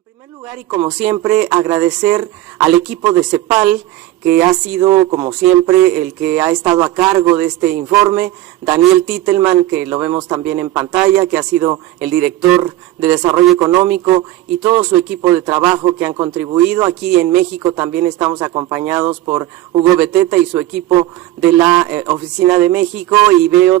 En primer lugar, y como siempre, agradecer al equipo de CEPAL, que ha sido, como siempre, el que ha estado a cargo de este informe, Daniel Titelman, que lo vemos también en pantalla, que ha sido el director de Desarrollo Económico, y todo su equipo de trabajo que han contribuido. Aquí en México también estamos acompañados por Hugo Beteta y su equipo de la Oficina de México, y veo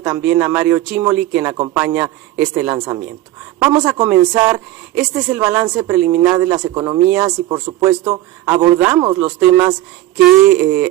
también a Mario Chimoli, quien acompaña este lanzamiento. Vamos a comenzar. Este es el balance preliminar de las economías y, por supuesto, abordamos los temas que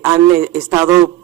han estado,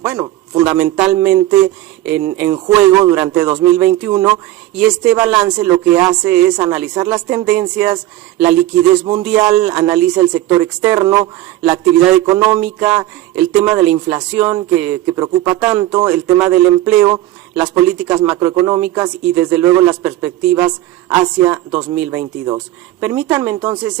fundamentalmente en juego durante 2021, y este balance lo que hace es analizar las tendencias, la liquidez mundial, analiza el sector externo, la actividad económica, el tema de la inflación que preocupa tanto, el tema del empleo, las políticas macroeconómicas y desde luego las perspectivas hacia 2022. Permítanme entonces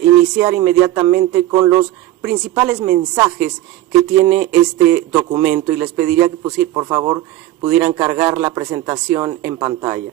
iniciar inmediatamente con los principales mensajes que tiene este documento, y les pediría que por favor pudieran cargar la presentación en pantalla.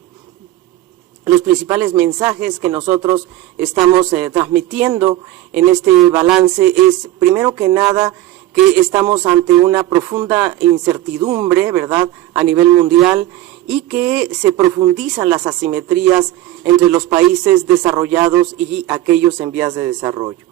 Los principales mensajes que nosotros estamos transmitiendo en este balance es, primero que nada, que estamos ante una profunda incertidumbre, ¿verdad?, a nivel mundial, y que se profundizan las asimetrías entre los países desarrollados y aquellos en vías de desarrollo.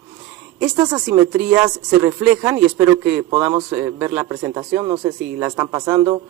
Estas asimetrías se reflejan, y espero que podamos ver la presentación, no sé si la están pasando,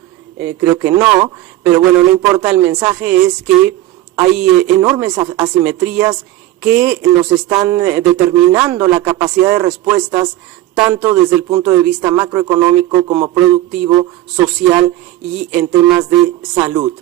creo que no, pero bueno, no importa, el mensaje es que hay enormes asimetrías que nos están determinando la capacidad de respuestas, tanto desde el punto de vista macroeconómico como productivo, social y en temas de salud.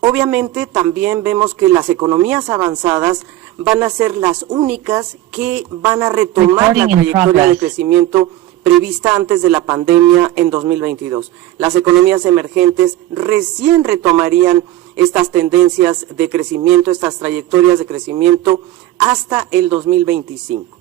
Obviamente también vemos que las economías avanzadas van a ser las únicas que van a retomar la trayectoria de crecimiento prevista antes de la pandemia en 2022. Las economías emergentes recién retomarían estas tendencias de crecimiento, estas trayectorias de crecimiento hasta el 2025.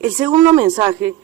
El segundo mensaje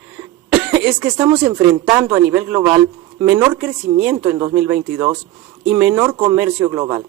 es que estamos enfrentando a nivel global menor crecimiento en 2022 y menor comercio global.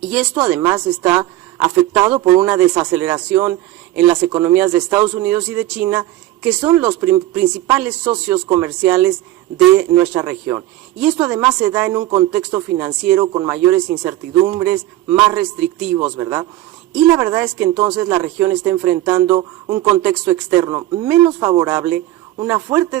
Y esto además está afectado por una desaceleración en las economías de Estados Unidos y de China, que son los principales socios comerciales de nuestra región. Y esto además se da en un contexto financiero con mayores incertidumbres, más restrictivos, ¿verdad? Y la verdad es que entonces la región está enfrentando un contexto externo menos favorable, una fuerte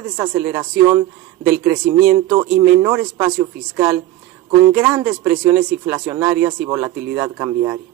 desaceleración del crecimiento y menor espacio fiscal, con grandes presiones inflacionarias y volatilidad cambiaria.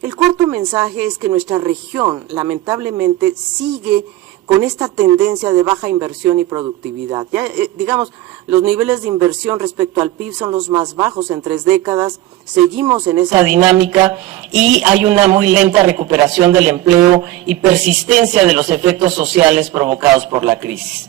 El cuarto mensaje es que nuestra región, lamentablemente, sigue con esta tendencia de baja inversión y productividad. Ya, digamos, los niveles de inversión respecto al PIB son los más bajos en 3 décadas, seguimos en esa dinámica y hay una muy lenta recuperación del empleo y persistencia de los efectos sociales provocados por la crisis.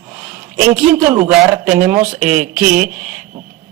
En quinto lugar, tenemos que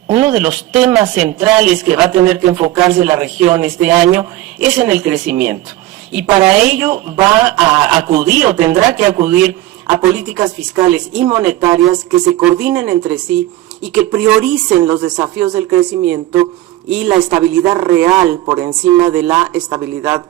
uno de los temas centrales que va a tener que enfocarse la región este año es en el crecimiento. Y para ello va a acudir o tendrá que acudir a políticas fiscales y monetarias que se coordinen entre sí y que prioricen los desafíos del crecimiento y la estabilidad real por encima de la estabilidad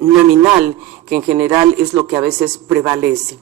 nominal, que en general es lo que a veces prevalece.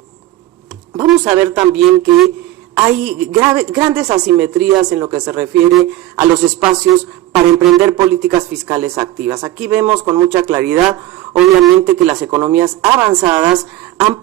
Vamos a ver también que hay grandes asimetrías en lo que se refiere a los espacios para emprender políticas fiscales activas. Aquí vemos con mucha claridad, obviamente, que las economías avanzadas han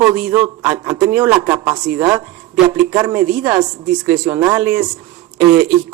tenido la capacidad de aplicar medidas discrecionales y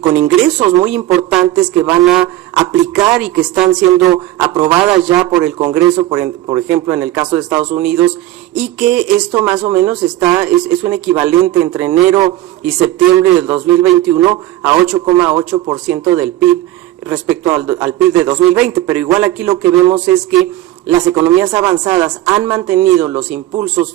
con ingresos muy importantes que van a aplicar y que están siendo aprobadas ya por el Congreso, por ejemplo, en el caso de Estados Unidos, y que esto más o menos es un equivalente entre enero y septiembre del 2021 a 8,8% del PIB respecto al PIB de 2020, pero igual aquí lo que vemos es que las economías avanzadas han mantenido los impulsos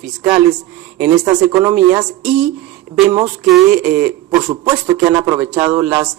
fiscales en estas economías y vemos que, por supuesto, que han aprovechado las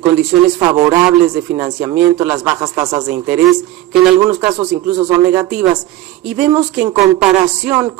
condiciones favorables de financiamiento, las bajas tasas de interés, que en algunos casos incluso son negativas, y vemos que en comparación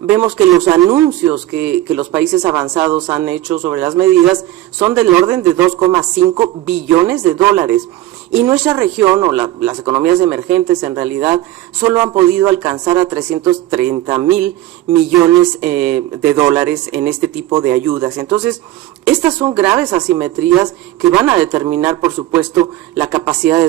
vemos que los anuncios que los países avanzados han hecho sobre las medidas son del orden de 2,5 billones de dólares. Y nuestra región, o las economías emergentes en realidad, solo han podido alcanzar a 330,000 millones de dólares en este tipo de ayudas. Entonces, estas son graves asimetrías que van a determinar, por supuesto, la capacidad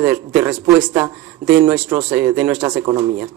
de respuesta de nuestras economías.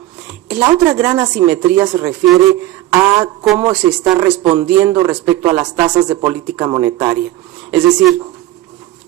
La otra gran asimetría se refiere a cómo se está respondiendo respecto a las tasas de política monetaria. Es decir,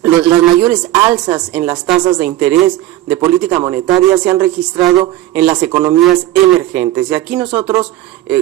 las mayores alzas en las tasas de interés de política monetaria se han registrado en las economías emergentes. Y aquí nosotros,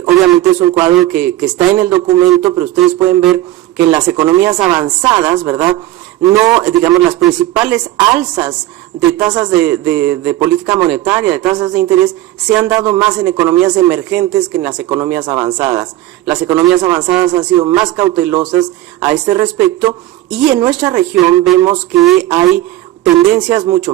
obviamente es un cuadro que está en el documento, pero ustedes pueden ver que en las economías avanzadas, ¿verdad?, no, digamos, las principales alzas de tasas de política monetaria, de tasas de interés, se han dado más en economías emergentes que en las economías avanzadas. Las economías avanzadas han sido más cautelosas a este respecto, y en nuestra región vemos que hay tendencias mucho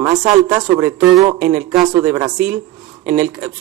más altas, sobre todo en el caso de Brasil.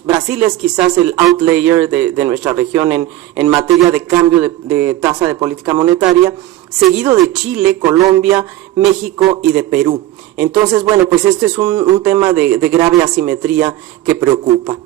Brasil es quizás el outlier de nuestra región en materia de cambio de tasa de política monetaria, seguido de Chile, Colombia, México y de Perú. Entonces, bueno, pues este es un tema de grave asimetría que preocupa.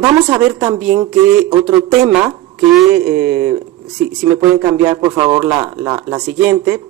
Vamos a ver también que otro tema que, si me pueden cambiar por favor la siguiente.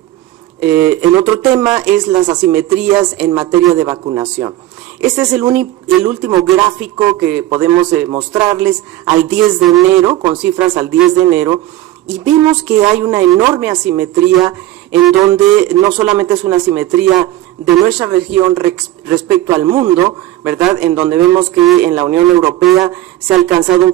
El otro tema es las asimetrías en materia de vacunación. Este es el último gráfico que podemos mostrarles al 10 de enero, con cifras al 10 de enero, y vemos que hay una enorme asimetría en donde no solamente es una asimetría de nuestra región respecto al mundo, ¿verdad?, en donde vemos que en la Unión Europea se ha alcanzado un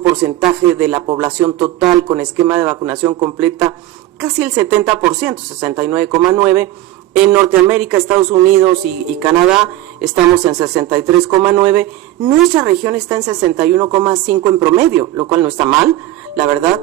porcentaje de la población total con esquema de vacunación completa casi el 70%, 69,9%. En Norteamérica, Estados Unidos y Canadá estamos en 63,9%. Nuestra región está en 61,5% en promedio, lo cual no está mal, la verdad.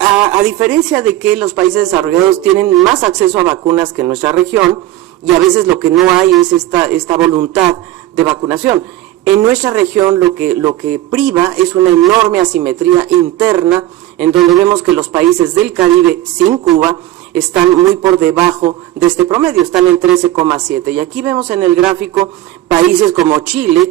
A diferencia de que los países desarrollados tienen más acceso a vacunas que nuestra región, y a veces lo que no hay es esta voluntad de vacunación. En nuestra región lo que priva es una enorme asimetría interna, en donde vemos que los países del Caribe, sin Cuba, están muy por debajo de este promedio, están en 13,7%. Y aquí vemos en el gráfico países como Chile,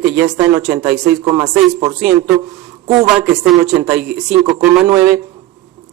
que ya está en 86,6%, Cuba, que está en 85,9%,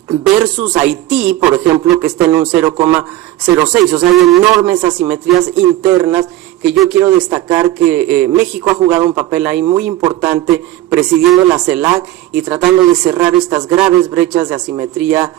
versus Haití, por ejemplo, que está en un 0,06%. O sea, hay enormes asimetrías internas que yo quiero destacar que México ha jugado un papel ahí muy importante presidiendo la CELAC y tratando de cerrar estas graves brechas de asimetría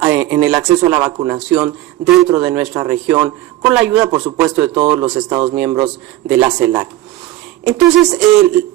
en el acceso a la vacunación dentro de nuestra región, con la ayuda, por supuesto, de todos los Estados miembros de la CELAC. Entonces,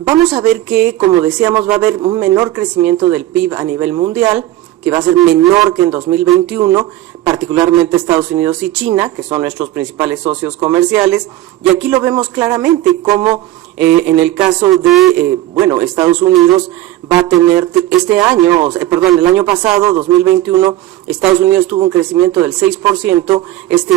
vamos a ver que, como decíamos, va a haber un menor crecimiento del PIB a nivel mundial, que va a ser menor que en 2021, particularmente Estados Unidos y China, que son nuestros principales socios comerciales, y aquí lo vemos claramente como en el caso de, Estados Unidos va a tener el año pasado, 2021, Estados Unidos tuvo un crecimiento del 6%, este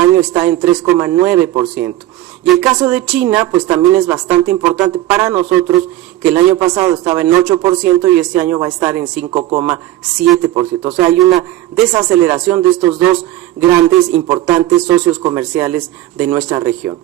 año está en 3,9%. Y el caso de China, pues también es bastante importante para nosotros, que el año pasado estaba en 8% y este año va a estar en 5,7%. O sea, hay una desaceleración de estos dos grandes, importantes socios comerciales de nuestra región.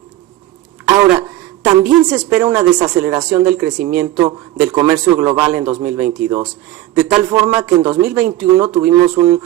Ahora, también se espera una desaceleración del crecimiento del comercio global en 2022, de tal forma que en 2021 tuvimos un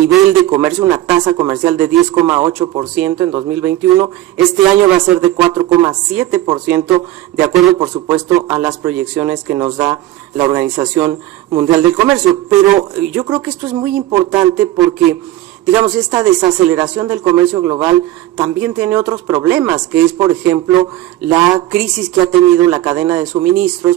nivel de comercio, una tasa comercial de 10,8% en 2021, este año va a ser de 4,7%, de acuerdo, por supuesto, a las proyecciones que nos da la Organización Mundial del Comercio. Pero yo creo que esto es muy importante porque, digamos, esta desaceleración del comercio global también tiene otros problemas, que es, por ejemplo, la crisis que ha tenido la cadena de suministros,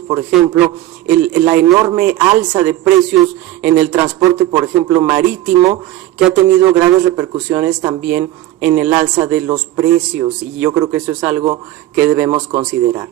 por ejemplo, la enorme alza de precios en el transporte, por ejemplo, marítimo, que ha tenido graves repercusiones también en el alza de los precios, y yo creo que eso es algo que debemos considerar.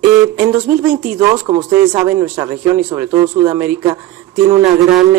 En 2022, como ustedes saben, nuestra región y sobre todo Sudamérica tiene una gran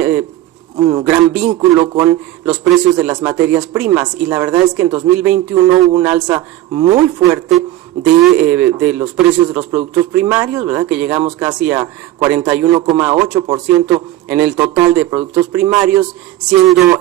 un gran vínculo con los precios de las materias primas, y la verdad es que en 2021 hubo un alza muy fuerte de los precios de los productos primarios, ¿verdad? Que llegamos casi a 41,8% en el total de productos primarios, siendo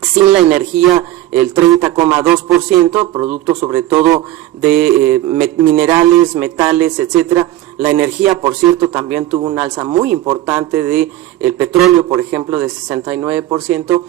sin la energía el 30,2%, producto sobre todo de minerales, metales, etcétera. La energía, por cierto, también tuvo un alza muy importante de el petróleo, por ejemplo, de 69%.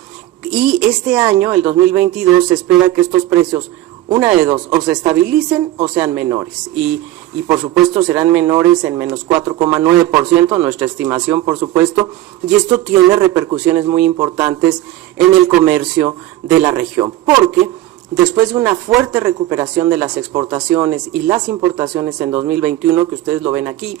Y este año, el 2022, se espera que estos precios, una de dos, o se estabilicen o sean menores. Y por supuesto serán menores en menos 4,9%, nuestra estimación, por supuesto, y esto tiene repercusiones muy importantes en el comercio de la región, porque después de una fuerte recuperación de las exportaciones y las importaciones en 2021, que ustedes lo ven aquí,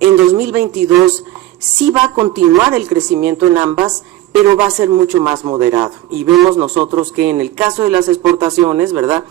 en 2022 sí va a continuar el crecimiento en ambas, pero va a ser mucho más moderado. Y vemos nosotros que en el caso de las exportaciones, ¿verdad?,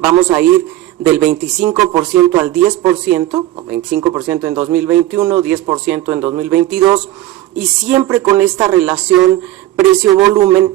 vamos a ir del 25% al 10%, o 25% en 2021, 10% en 2022, y siempre con esta relación precio-volumen,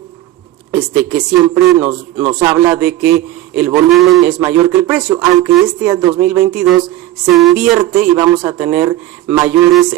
que siempre nos habla de que el volumen es mayor que el precio, aunque este 2022 se invierte y vamos a tener mayores,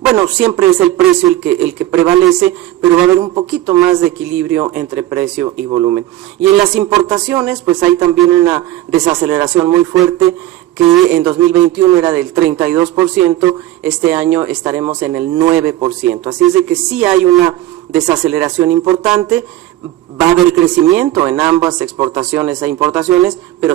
bueno, siempre es el precio el que prevalece, pero va a haber un poquito más de equilibrio entre precio y volumen. Y en las importaciones, pues hay también una desaceleración muy fuerte, que en 2021 era del 32%, este año estaremos en el 9%. Así es de que sí hay una desaceleración importante, va a haber crecimiento en ambas exportaciones e importaciones, pero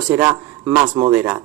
será más moderado.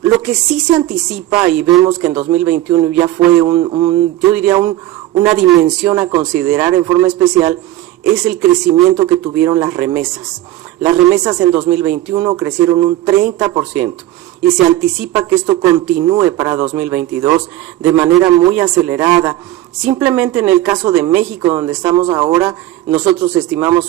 Lo que sí se anticipa, y vemos que en 2021 ya fue yo diría una dimensión a considerar en forma especial, es el crecimiento que tuvieron las remesas. Las remesas en 2021 crecieron un 30% y se anticipa que esto continúe para 2022 de manera muy acelerada. Simplemente en el caso de México, donde estamos ahora, nosotros estimamos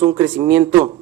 un crecimiento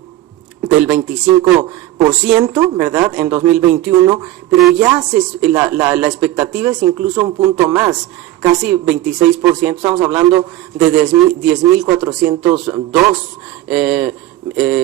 del 25%, ¿verdad?, en 2021, pero ya la expectativa es incluso un punto más, casi 26%, estamos hablando de 10,402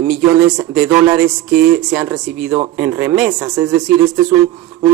millones de dólares que se han recibido en remesas. Es decir, este es un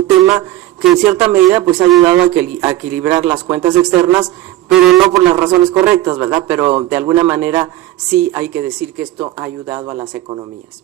tema que en cierta medida pues ha ayudado a equilibrar las cuentas externas, pero no por las razones correctas, ¿verdad? Pero de alguna manera sí hay que decir que esto ha ayudado a las economías.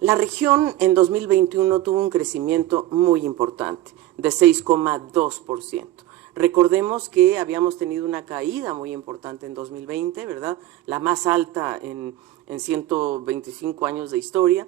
La región en 2021 tuvo un crecimiento muy importante, de 6,2%. Recordemos que habíamos tenido una caída muy importante en 2020, ¿verdad?, la más alta en 125 años de historia,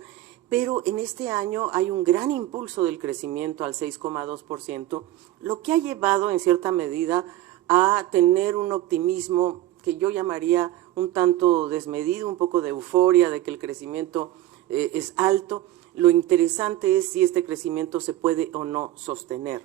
pero en este año hay un gran impulso del crecimiento al 6,2%, lo que ha llevado en cierta medida a tener un optimismo que yo llamaría un tanto desmedido, un poco de euforia de que el crecimiento es alto. Lo interesante es si este crecimiento se puede o no sostener.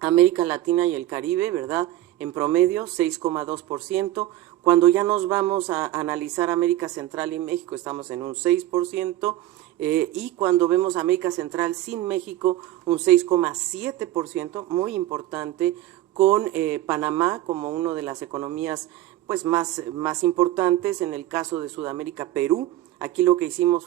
América Latina y el Caribe, ¿verdad?, en promedio 6,2%. Cuando ya nos vamos a analizar América Central y México, estamos en un 6%, y cuando vemos América Central sin México, un 6,7%, muy importante, con Panamá como una de las economías pues más importantes. En el caso de Sudamérica, Perú, aquí lo que hicimos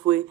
fue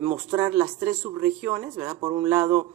mostrar las tres subregiones, ¿verdad? Por un lado,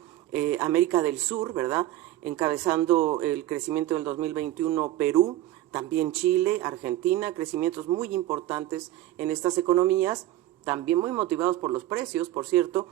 América del Sur, ¿verdad?, encabezando el crecimiento del 2021 Perú, también Chile, Argentina, crecimientos muy importantes en estas economías, también muy motivados por los precios, por cierto,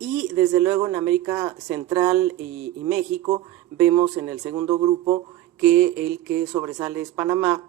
y desde luego en América Central y México vemos en el segundo grupo que el que sobresale es Panamá,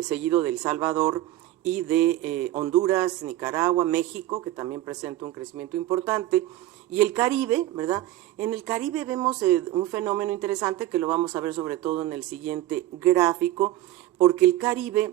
seguido de El Salvador y de Honduras, Nicaragua, México, que también presenta un crecimiento importante, y el Caribe, ¿verdad? En el Caribe vemos un fenómeno interesante que lo vamos a ver sobre todo en el siguiente gráfico, porque el Caribe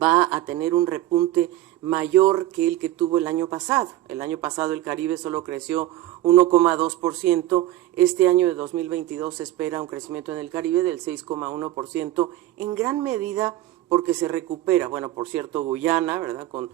va a tener un repunte mayor que el que tuvo el año pasado. El año pasado el Caribe solo creció 1,2%, este año de 2022 se espera un crecimiento en el Caribe del 6,1%, en gran medida porque se recupera, bueno, por cierto, Guyana, ¿verdad?, con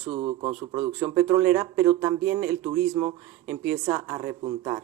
su producción petrolera, pero también el turismo empieza a repuntar.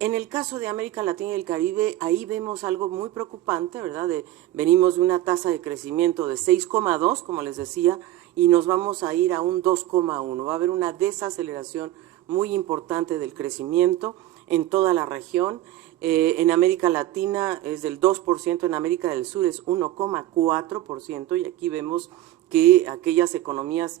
En el caso de América Latina y el Caribe, ahí vemos algo muy preocupante, ¿verdad? Venimos de una tasa de crecimiento de 6,2, como les decía, y nos vamos a ir a un 2,1. Va a haber una desaceleración muy importante del crecimiento en toda la región. En América Latina es del 2%, en América del Sur es 1,4%, y aquí vemos que aquellas economías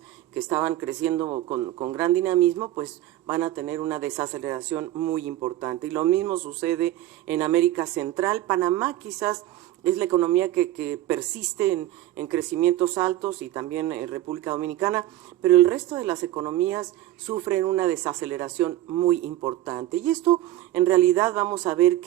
que estaban creciendo con gran dinamismo, pues van a tener una desaceleración muy importante. Y lo mismo sucede en América Central. Panamá quizás es la economía que persiste en crecimientos altos, y también República Dominicana, pero el resto de las economías sufren una desaceleración muy importante. Y esto, en realidad, vamos a ver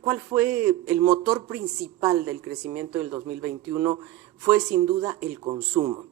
cuál fue el motor principal del crecimiento del 2021, fue sin duda el consumo.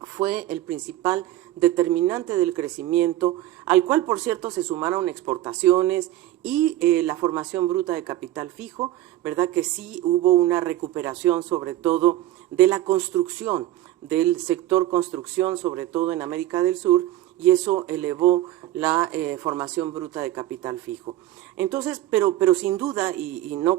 Fue el principal determinante del crecimiento, al cual, por cierto, se sumaron exportaciones y la formación bruta de capital fijo, ¿verdad? Que sí hubo una recuperación, sobre todo, de la construcción, del sector construcción, sobre todo en América del Sur, y eso elevó la formación bruta de capital fijo. Entonces, pero sin duda, y no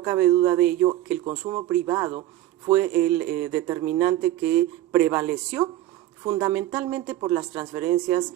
cabe duda de ello, que el consumo privado fue el determinante que prevaleció, fundamentalmente por las transferencias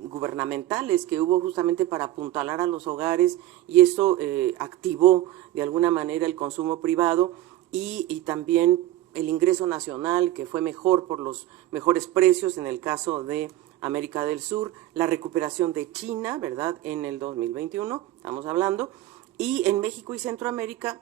gubernamentales que hubo justamente para apuntalar a los hogares, y eso activó de alguna manera el consumo privado, y también el ingreso nacional, que fue mejor por los mejores precios en el caso de América del Sur, la recuperación de China, ¿verdad?, en el 2021, estamos hablando, y en México y Centroamérica,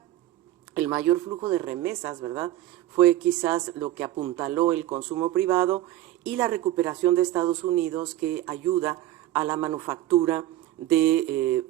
el mayor flujo de remesas, ¿verdad?, fue quizás lo que apuntaló el consumo privado, y la recuperación de Estados Unidos, que ayuda a la manufactura de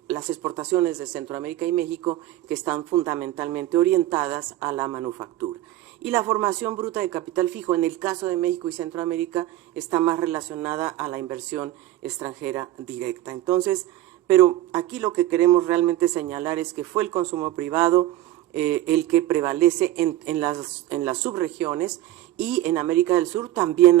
las exportaciones de Centroamérica y México, que están fundamentalmente orientadas a la manufactura. Y la formación bruta de capital fijo, en el caso de México y Centroamérica, está más relacionada a la inversión extranjera directa. Entonces, pero aquí lo que queremos realmente señalar es que fue el consumo privado el que prevalece en las subregiones, y en América del Sur también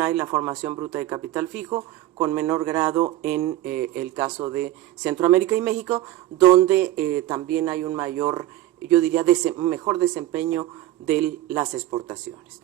hay la formación bruta de capital fijo, con menor grado en el caso de Centroamérica y México, donde también hay un mayor, yo diría, mejor desempeño de las exportaciones.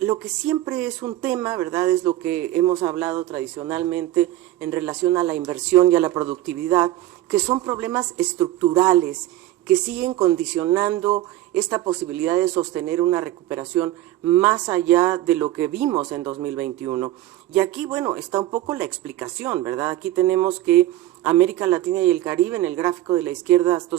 Lo que siempre es un tema, ¿verdad?, es lo que hemos hablado tradicionalmente en relación a la inversión y a la productividad, que son problemas estructurales que siguen condicionando esta posibilidad de sostener una recuperación más allá de lo que vimos en 2021. Y aquí, bueno, está un poco la explicación, ¿verdad? Aquí tenemos que América Latina y el Caribe, en el gráfico de la izquierda, esto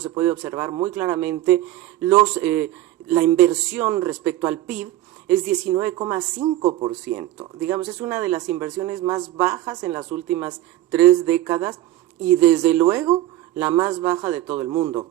se puede observar muy claramente, la inversión respecto al PIB es 19,5%. Digamos, es una de las inversiones más bajas en las últimas 3 décadas, y desde luego la más baja de todo el mundo.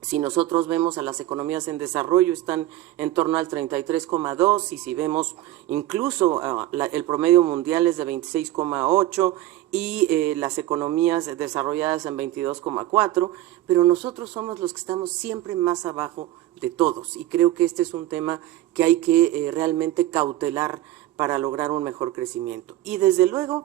Si nosotros vemos a las economías en desarrollo, están en torno al 33,2, y si vemos incluso el promedio mundial es de 26,8, y las economías desarrolladas en 22,4, pero nosotros somos los que estamos siempre más abajo de todos, y creo que este es un tema que hay que realmente cautelar para lograr un mejor crecimiento. Y desde luego,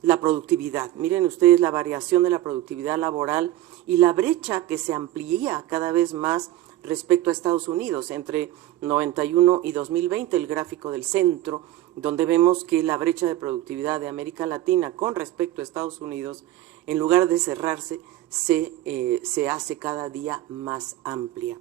la productividad. Miren ustedes la variación de la productividad laboral y la brecha que se amplía cada vez más respecto a Estados Unidos entre 91 y 2020, el gráfico del centro, donde vemos que la brecha de productividad de América Latina con respecto a Estados Unidos, en lugar de cerrarse, se hace cada día más amplia.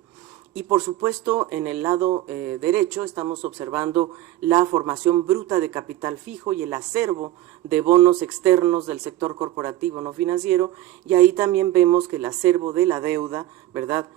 Y por supuesto, en el lado derecho estamos observando la formación bruta de capital fijo y el acervo de bonos externos del sector corporativo no financiero, y ahí también vemos que el acervo de la deuda, ¿verdad?,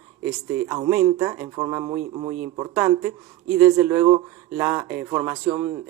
aumenta en forma muy importante, y desde luego la formación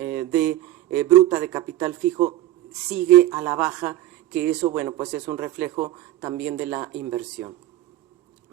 bruta de capital fijo sigue a la baja, que eso, bueno, pues es un reflejo también de la inversión.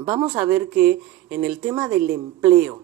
Vamos a ver que en el tema del empleo,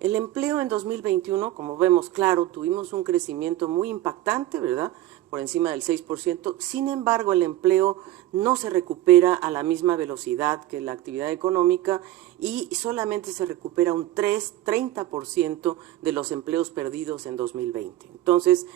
el empleo en 2021, como vemos, claro, tuvimos un crecimiento muy impactante, ¿verdad?, por encima del 6%, sin embargo, el empleo no se recupera a la misma velocidad que la actividad económica, y solamente se recupera un 30% de los empleos perdidos en 2020. Entonces,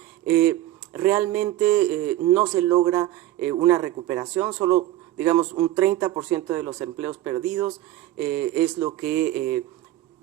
realmente no se logra una recuperación, solo digamos, un 30% de los empleos perdidos es lo que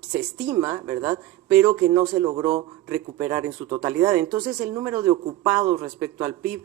se estima, ¿verdad?, pero que no se logró recuperar en su totalidad. Entonces, el número de ocupados respecto al PIB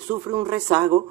sufre un rezago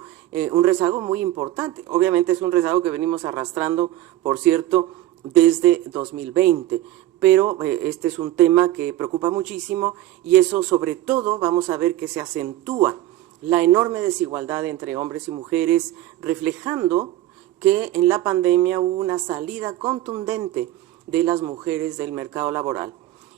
muy importante. Obviamente es un rezago que venimos arrastrando, por cierto, desde 2020, pero este es un tema que preocupa muchísimo y eso sobre todo vamos a ver que se acentúa la enorme desigualdad entre hombres y mujeres, reflejando que en la pandemia hubo una salida contundente de las mujeres del mercado laboral.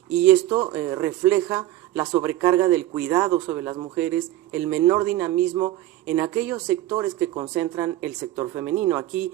Y esto refleja la sobrecarga del cuidado sobre las mujeres, el menor dinamismo en aquellos sectores que concentran el sector femenino. Aquí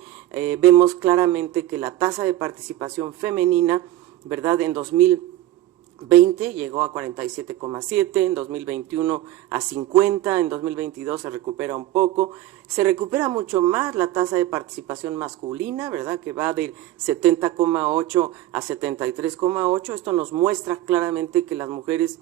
vemos claramente que la tasa de participación femenina, ¿verdad?, en 2020 llegó a 47,7, en 2021 a 50, en 2022 se recupera un poco, se recupera mucho más la tasa de participación masculina, ¿verdad?, que va de 70,8 a 73,8. Esto nos muestra claramente que las mujeres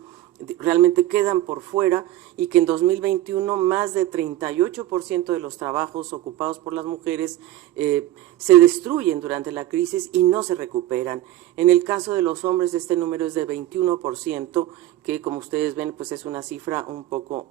realmente quedan por fuera y que en 2021 más de 38% de los trabajos ocupados por las mujeres se destruyen durante la crisis y no se recuperan. En el caso de los hombres este número es de 21%, que como ustedes ven pues es una cifra un poco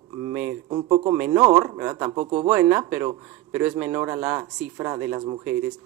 menor, ¿verdad?, tampoco buena, pero es menor a la cifra de las mujeres.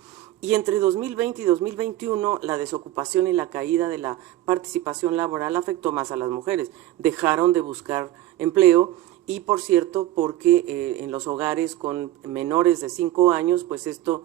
Y entre 2020 y 2021, la desocupación y la caída de la participación laboral afectó más a las mujeres. Dejaron de buscar empleo y, por cierto, porque en los hogares con menores de 5 años, pues esto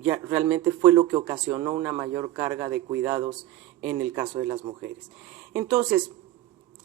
ya realmente fue lo que ocasionó una mayor carga de cuidados en el caso de las mujeres. Entonces,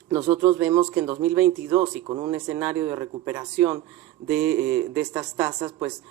nosotros vemos que en 2022 y con un escenario de recuperación de estas tasas, pues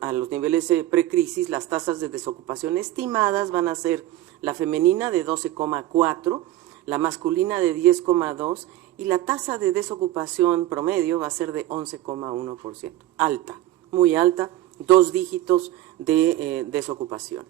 a los niveles precrisis, las tasas de desocupación estimadas van a ser la femenina de 12,4, la masculina de 10,2 y la tasa de desocupación promedio va a ser de 11,1%. Alta, muy alta, 2 dígitos de desocupación.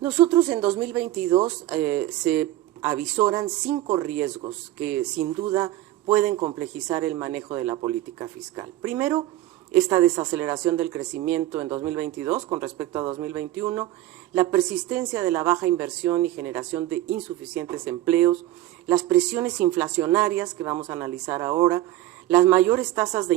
Nosotros en 2022 se avisoran 5 riesgos que sin duda pueden complejizar el manejo de la política fiscal. Primero, esta desaceleración del crecimiento en 2022 con respecto a 2021, la persistencia de la baja inversión y generación de insuficientes empleos, las presiones inflacionarias que vamos a analizar ahora, las mayores tasas de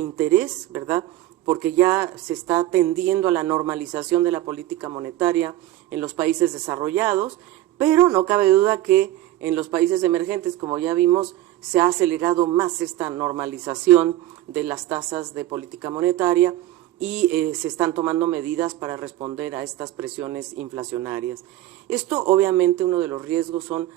interés, ¿verdad?, porque ya se está tendiendo a la normalización de la política monetaria en los países desarrollados, pero no cabe duda que en los países emergentes, como ya vimos, se ha acelerado más esta normalización de las tasas de política monetaria y se están tomando medidas para responder a estas presiones inflacionarias. Esto, obviamente, uno de los riesgos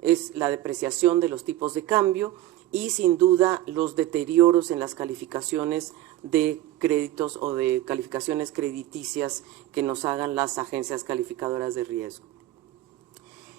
es la depreciación de los tipos de cambio y, sin duda, los deterioros en las calificaciones de créditos o de calificaciones crediticias que nos hagan las agencias calificadoras de riesgo.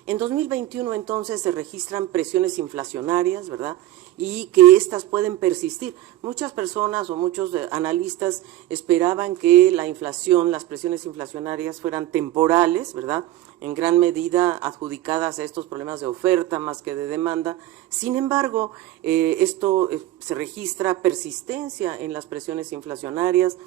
En 2021, entonces, se registran presiones inflacionarias, ¿verdad?, y que estas pueden persistir. Muchas personas o muchos analistas esperaban que la inflación, las presiones inflacionarias fueran temporales, ¿verdad?, en gran medida adjudicadas a estos problemas de oferta más que de demanda. Sin embargo, se registra persistencia en las presiones inflacionarias,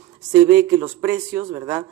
se ve que los precios, ¿verdad?,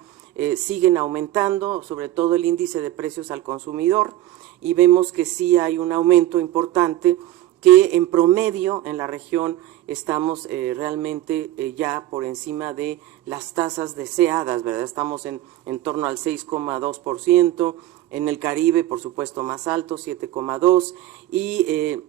siguen aumentando, sobre todo el índice de precios al consumidor, y vemos que sí hay un aumento importante, que en promedio en la región estamos realmente ya por encima de las tasas deseadas, ¿verdad? Estamos en torno al 6,2%, en el Caribe, por supuesto, más alto, 7,2%, y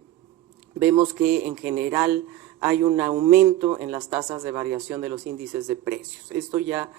vemos que en general hay un aumento en las tasas de variación de los índices de precios. Esto ya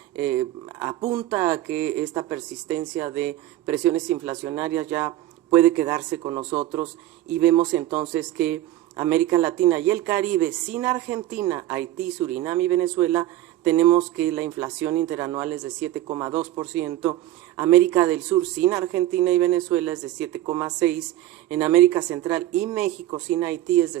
apunta a que esta persistencia de presiones inflacionarias ya puede quedarse con nosotros y vemos entonces que América Latina y el Caribe, sin Argentina, Haití, Surinam y Venezuela, tenemos que la inflación interanual es de 7,2%, América del Sur sin Argentina y Venezuela es de 7,6%, en América Central y México sin Haití es de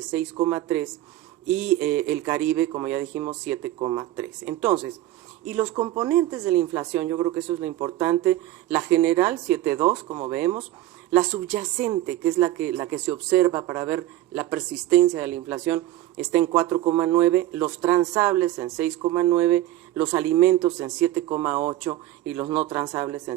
6,3%, y el Caribe, como ya dijimos, 7,3%. Entonces, y los componentes de la inflación, yo creo que eso es lo importante, la general 7,2, como vemos, La subyacente, que es la que se observa para ver la persistencia de la inflación, está en 4,9, los transables en 6,9, los alimentos en 7,8 y los no transables en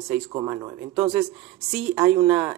6,9. Entonces, sí hay una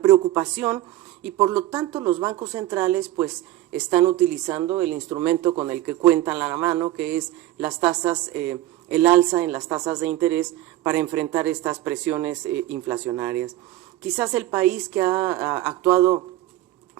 preocupación y por lo tanto los bancos centrales pues están utilizando el instrumento con el que cuentan a la mano, que es las tasas, el alza en las tasas de interés para enfrentar estas presiones inflacionarias. Quizás el país que ha actuado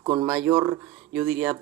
con mayor, yo diría,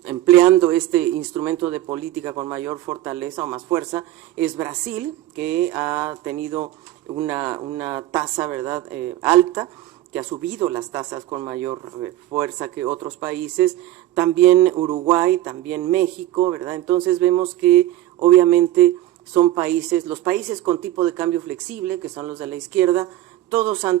empleando este instrumento de política con mayor fortaleza o más fuerza, es Brasil, que ha tenido una tasa, ¿verdad?, alta, que ha subido las tasas con mayor fuerza que otros países, también Uruguay, también México, ¿verdad? Entonces vemos que obviamente son países, los países con tipo de cambio flexible, que son los de la izquierda, todos han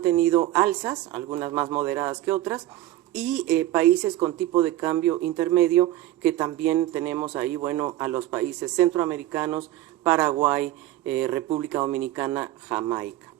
tenido alzas, algunas más moderadas que otras, y países con tipo de cambio intermedio, que también tenemos ahí, bueno, a los países centroamericanos, Paraguay, República Dominicana, Jamaica.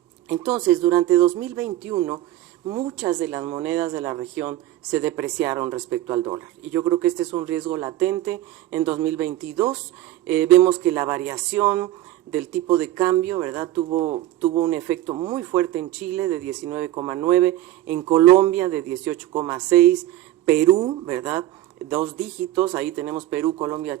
Entonces, durante 2021, muchas de las monedas de la región se depreciaron respecto al dólar. Y yo creo que este es un riesgo latente en 2022. Vemos que la variación del tipo de cambio, ¿verdad?, tuvo un efecto muy fuerte en Chile de 19,9, en Colombia de 18,6, Perú, ¿verdad?, 2 dígitos, ahí tenemos Perú, Colombia,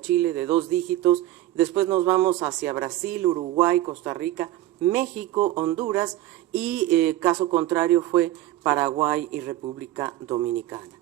Chile de 2 dígitos, después nos vamos hacia Brasil, Uruguay, Costa Rica, México, Honduras y caso contrario fue Paraguay y República Dominicana.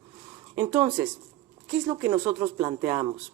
Entonces, ¿qué es lo que nosotros planteamos?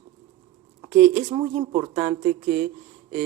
Que es muy importante que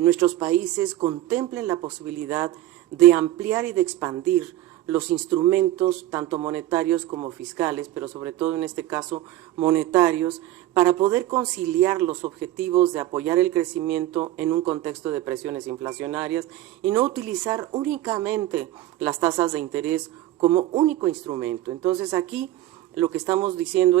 nuestros países contemplen la posibilidad de ampliar y de expandir los instrumentos, tanto monetarios como fiscales, pero sobre todo en este caso monetarios, para poder conciliar los objetivos de apoyar el crecimiento en un contexto de presiones inflacionarias y no utilizar únicamente las tasas de interés como único instrumento. Entonces aquí lo que estamos diciendo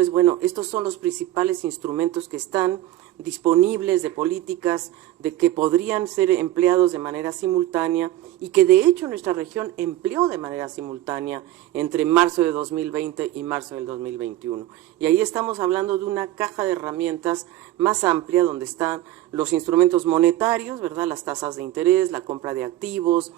es, bueno, estos son los principales instrumentos que están disponibles de políticas de que podrían ser empleados de manera simultánea y que de hecho nuestra región empleó de manera simultánea entre marzo de 2020 y marzo del 2021. Y ahí estamos hablando de una caja de herramientas más amplia donde están los instrumentos monetarios, ¿verdad?, las tasas de interés, la compra de activos,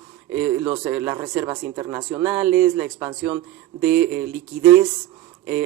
las reservas internacionales, la expansión de liquidez,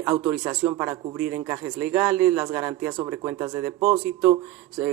autorización para cubrir encajes legales, las garantías sobre cuentas de depósito,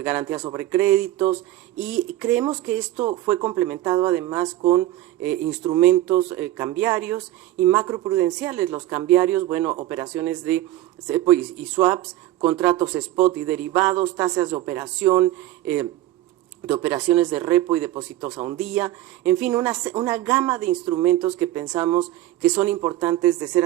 garantías sobre créditos, y creemos que esto fue complementado además con instrumentos cambiarios y macroprudenciales. Los cambiarios, bueno, operaciones de cepo y swaps, contratos spot y derivados, tasas de operación, de operaciones de repo y depósitos a un día, en fin, una gama de instrumentos que pensamos que son importantes de ser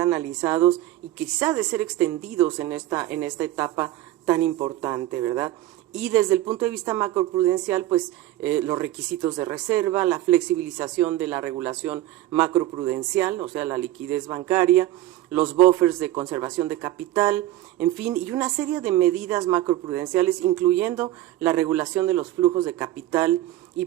analizados y quizá de ser extendidos en esta etapa tan importante, ¿verdad? Y desde el punto de vista macroprudencial, pues los requisitos de reserva, la flexibilización de la regulación macroprudencial, o sea, la liquidez bancaria, los buffers de conservación de capital, en fin, y una serie de medidas macroprudenciales, incluyendo la regulación de los flujos de capital y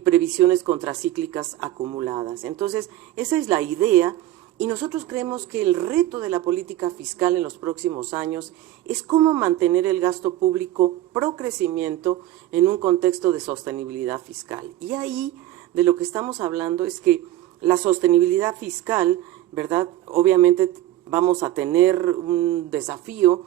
previsiones contracíclicas acumuladas. Entonces, esa es la idea. Y nosotros creemos que el reto de la política fiscal en los próximos años es cómo mantener el gasto público pro crecimiento en un contexto de sostenibilidad fiscal. Y ahí de lo que estamos hablando es que la sostenibilidad fiscal, ¿verdad?, obviamente vamos a tener un desafío,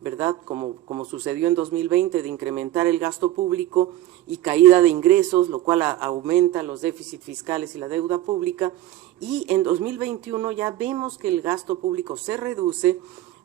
¿verdad?, como sucedió en 2020, de incrementar el gasto público y caída de ingresos, lo cual aumenta los déficits fiscales y la deuda pública. Y en 2021 ya vemos que el gasto público se reduce,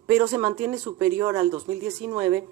pero se mantiene superior al 2019.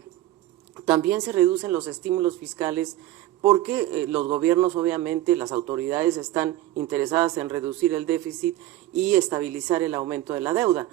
También se reducen los estímulos fiscales porque los gobiernos, obviamente, las autoridades están interesadas en reducir el déficit y estabilizar el aumento de la deuda.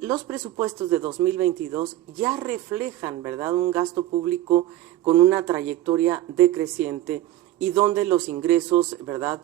Los presupuestos de 2022 ya reflejan, ¿verdad?, un gasto público con una trayectoria decreciente y donde los ingresos, ¿verdad?,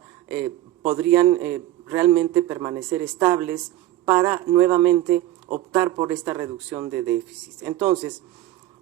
podrían realmente permanecer estables para nuevamente optar por esta reducción de déficits. Entonces,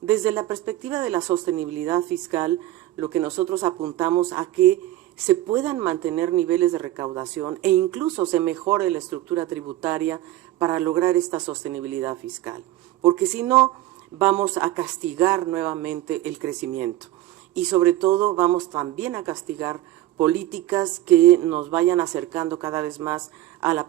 desde la perspectiva de la sostenibilidad fiscal, lo que nosotros apuntamos a que se puedan mantener niveles de recaudación e incluso se mejore la estructura tributaria para lograr esta sostenibilidad fiscal. Porque si no, vamos a castigar nuevamente el crecimiento y sobre todo vamos también a castigar políticas que nos vayan acercando cada vez más a la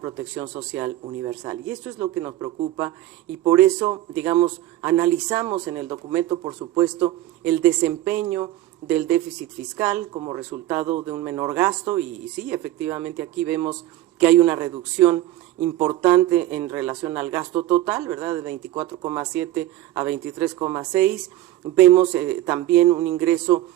protección social universal. Y esto es lo que nos preocupa y por eso, digamos, analizamos en el documento, por supuesto, el desempeño del déficit fiscal como resultado de un menor gasto y sí, efectivamente aquí vemos que hay una reducción importante en relación al gasto total, ¿verdad?, de 24,7 a 23,6. Vemos también un ingreso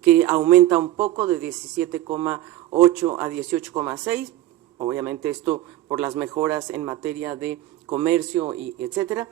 que aumenta un poco de 17,8 a 18,6. Obviamente esto por las mejoras en materia de comercio y etcétera.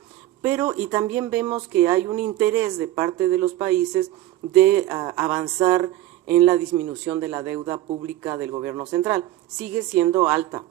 Y también vemos que hay un interés de parte de los países de avanzar en la disminución de la deuda pública del gobierno central. Sigue siendo alta,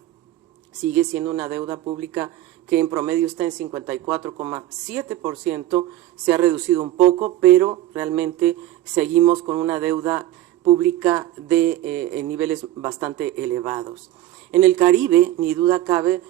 sigue siendo una deuda pública que en promedio está en 54,7%, se ha reducido un poco, pero realmente seguimos con una deuda pública en niveles bastante elevados. En el Caribe, ni duda cabe,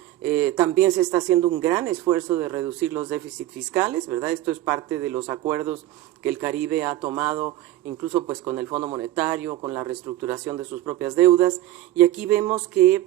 también se está haciendo un gran esfuerzo de reducir los déficits fiscales, ¿verdad? Esto es parte de los acuerdos que el Caribe ha tomado, incluso pues con el Fondo Monetario, con la reestructuración de sus propias deudas, y aquí vemos que,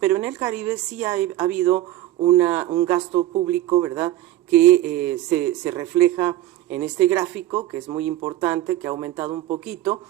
pero en el Caribe sí ha habido un gasto público, ¿verdad?, que se refleja en este gráfico, que es muy importante, que ha aumentado un poquito,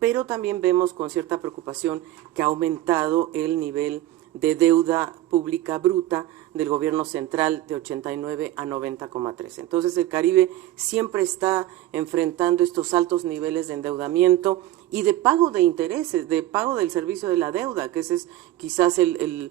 pero también vemos con cierta preocupación que ha aumentado el nivel de deuda pública bruta del gobierno central de 89 a 90,3. Entonces el Caribe siempre está enfrentando estos altos niveles de endeudamiento y de pago de intereses, de pago del servicio de la deuda, que ese es quizás el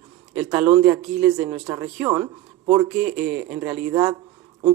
talón de Aquiles de nuestra región, porque en realidad,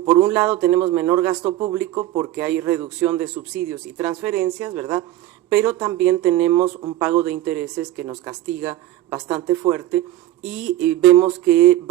por un lado tenemos menor gasto público porque hay reducción de subsidios y transferencias, ¿verdad?, pero también tenemos un pago de intereses que nos castiga bastante fuerte y vemos que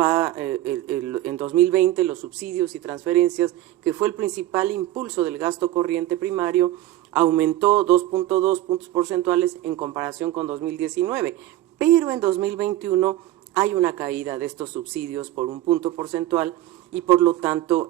en 2020 los subsidios y transferencias, que fue el principal impulso del gasto corriente primario, aumentó 2,2 puntos porcentuales en comparación con 2019, pero en 2021 hay una caída de estos subsidios por 1 punto porcentual y por lo tanto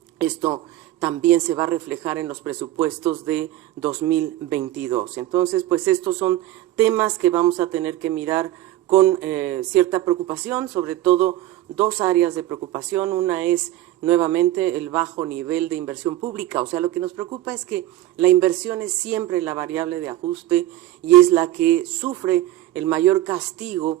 esto también se va a reflejar en los presupuestos de 2022. Entonces, pues estos son temas que vamos a tener que mirar con cierta preocupación, sobre todo dos áreas de preocupación. Una es nuevamente el bajo nivel de inversión pública, o sea, lo que nos preocupa es que la inversión es siempre la variable de ajuste y es la que sufre el mayor castigo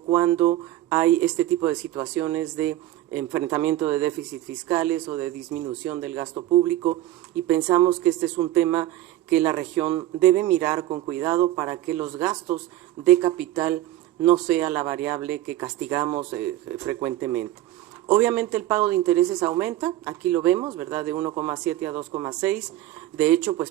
cuando hay este tipo de situaciones de enfrentamiento de déficits fiscales o de disminución del gasto público, y pensamos que este es un tema que la región debe mirar con cuidado para que los gastos de capital no sea la variable que castigamos frecuentemente. Obviamente el pago de intereses aumenta, aquí lo vemos, ¿verdad?, de 1,7 a 2,6. De hecho, pues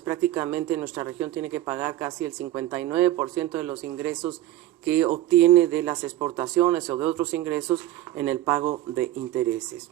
prácticamente nuestra región tiene que pagar casi el 59% de los ingresos que obtiene de las exportaciones o de otros ingresos en el pago de intereses.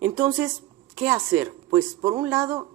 Entonces, ¿qué hacer? Pues por un lado,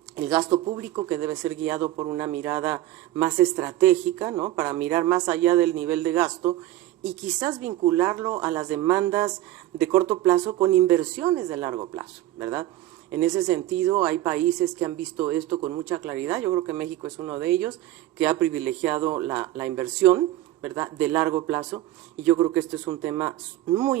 el gasto público, que debe ser guiado por una mirada más estratégica, ¿no?, para mirar más allá del nivel de gasto y quizás vincularlo a las demandas de corto plazo con inversiones de largo plazo, ¿verdad? En ese sentido, hay países que han visto esto con mucha claridad. Yo creo que México es uno de ellos, que ha privilegiado la inversión, ¿verdad?, de largo plazo, y yo creo que esto es un tema muy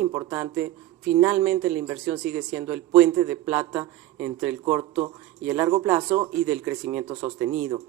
importante. Finalmente, la inversión sigue siendo el puente de plata entre el corto y el largo plazo y del crecimiento sostenido.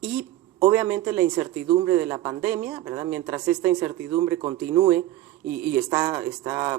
Y obviamente la incertidumbre de la pandemia, ¿verdad?, mientras esta incertidumbre continúe y está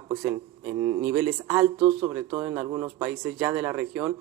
pues en niveles altos, sobre todo en algunos países ya de la región,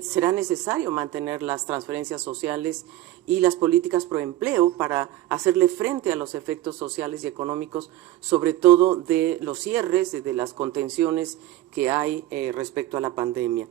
será necesario mantener las transferencias sociales y las políticas pro empleo para hacerle frente a los efectos sociales y económicos, sobre todo de los cierres, de las contenciones que hay respecto a la pandemia.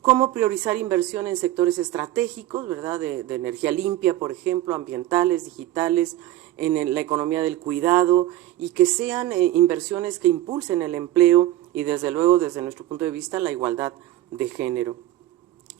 Cómo priorizar inversión en sectores estratégicos, ¿verdad?, de energía limpia, por ejemplo, ambientales, digitales, en la economía del cuidado, y que sean inversiones que impulsen el empleo y, desde luego, desde nuestro punto de vista, la igualdad de género.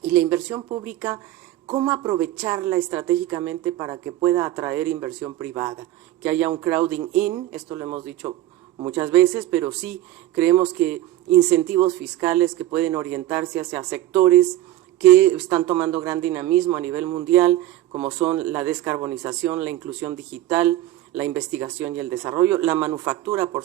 Y la inversión pública ¿Cómo aprovecharla estratégicamente para que pueda atraer inversión privada? Que haya un crowding in, esto lo hemos dicho muchas veces, pero sí creemos que incentivos fiscales que pueden orientarse hacia sectores que están tomando gran dinamismo a nivel mundial, como son la descarbonización, la inclusión digital, la investigación y el desarrollo, la manufactura, por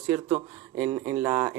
cierto, en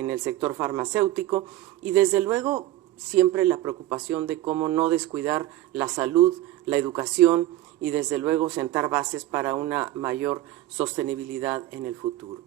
el sector farmacéutico, y desde luego siempre la preocupación de cómo no descuidar la salud, la educación y desde luego sentar bases para una mayor sostenibilidad en el futuro.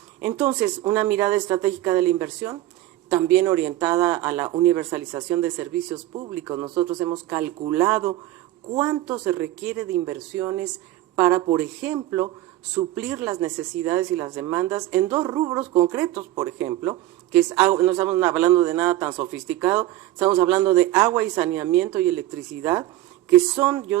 Entonces, una mirada estratégica de la inversión, también orientada a la universalización de servicios públicos. Nosotros hemos calculado cuánto se requiere de inversiones para, por ejemplo, suplir las necesidades y las demandas en 2 rubros concretos, por ejemplo, que es agua. No estamos hablando de nada tan sofisticado, estamos hablando de agua y saneamiento y electricidad, que son, yo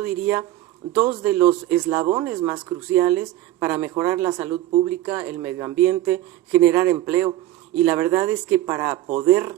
diría, 2 de los eslabones más cruciales para mejorar la salud pública, el medio ambiente, generar empleo. Y la verdad es que para poder,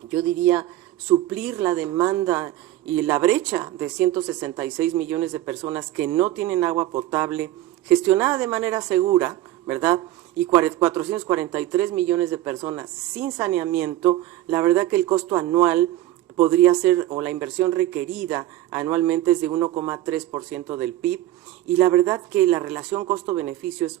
yo diría, suplir la demanda y la brecha de 166 millones de personas que no tienen agua potable, gestionada de manera segura, ¿verdad? Y 443 millones de personas sin saneamiento, la verdad que el costo anual podría ser, o la inversión requerida anualmente es de 1,3% del PIB, y la verdad que la relación costo-beneficio es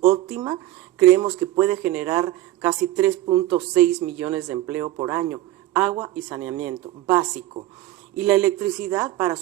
óptima. Creemos que puede generar casi 3.6 millones de empleo por año, agua y saneamiento básico. Y la electricidad para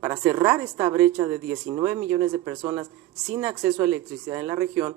para cerrar esta brecha de 19 millones de personas sin acceso a electricidad en la región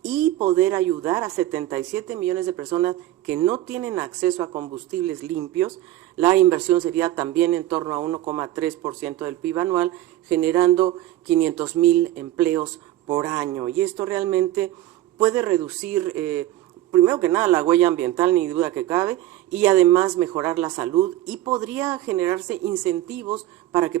y poder ayudar a 77 millones de personas que no tienen acceso a combustibles limpios. La inversión sería también en torno a 1,3% del PIB anual, generando 500,000 empleos por año. Y esto realmente puede reducir, primero que nada, la huella ambiental, ni duda que cabe, y además mejorar la salud, y podría generarse incentivos para que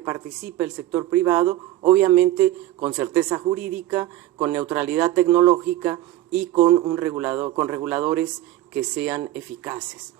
participe el sector privado, obviamente con certeza jurídica, con neutralidad tecnológica y con reguladores que sean eficaces.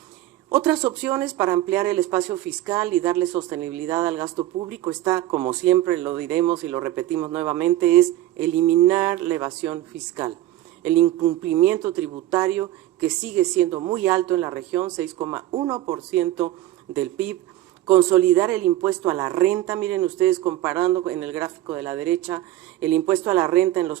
Otras opciones para ampliar el espacio fiscal y darle sostenibilidad al gasto público está, como siempre lo diremos y lo repetimos nuevamente, es eliminar la evasión fiscal. El incumplimiento tributario, que sigue siendo muy alto en la región, 6,1% del PIB, consolidar el impuesto a la renta. Miren ustedes, comparando en el gráfico de la derecha, el impuesto a la renta en los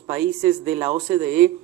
países de la OCDE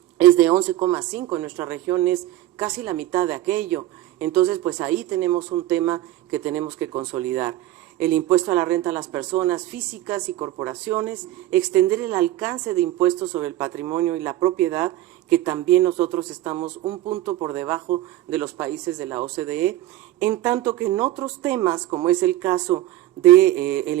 es de 11,5, en nuestra región es casi la mitad de aquello. Entonces, pues ahí tenemos un tema que tenemos que consolidar. El impuesto a la renta a las personas físicas y corporaciones, extender el alcance de impuestos sobre el patrimonio y la propiedad, que también nosotros estamos un punto por debajo de los países de la OCDE, en tanto que en otros temas, como es el caso de el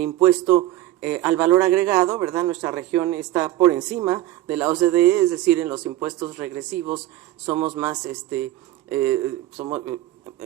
impuesto al valor agregado, ¿verdad? Nuestra región está por encima de la OCDE, es decir, en los impuestos regresivos somos más,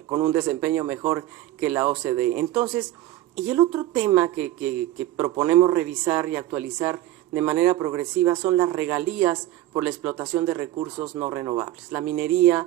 con un desempeño mejor que la OCDE. Entonces, y el otro tema que proponemos revisar y actualizar de manera progresiva son las regalías por la explotación de recursos no renovables. La minería,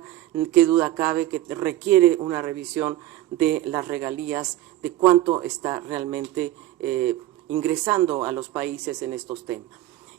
qué duda cabe que requiere una revisión de las regalías, de cuánto está realmente ingresando a los países en estos temas.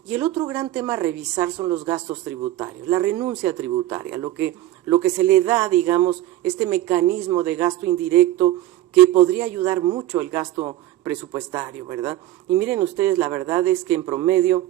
Y el otro gran tema a revisar son los gastos tributarios, la renuncia tributaria, lo que se le da, digamos, este mecanismo de gasto indirecto que podría ayudar mucho el gasto presupuestario, ¿verdad? Y miren ustedes, la verdad es que en promedio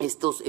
estos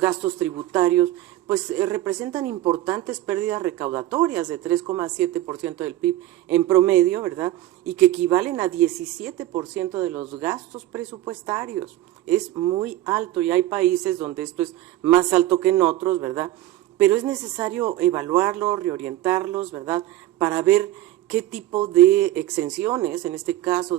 gastos tributarios pues representan importantes pérdidas recaudatorias de 3,7% del PIB en promedio, ¿verdad? Y que equivalen a 17% de los gastos presupuestarios. Es muy alto y hay países donde esto es más alto que en otros, ¿verdad? Pero es necesario evaluarlos, reorientarlos, ¿verdad? Para ver qué tipo de exenciones, en este caso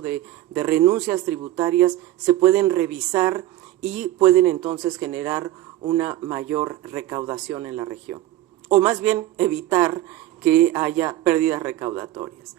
de renuncias tributarias, se pueden revisar y pueden entonces generar una mayor recaudación en la región, o más bien evitar que haya pérdidas recaudatorias.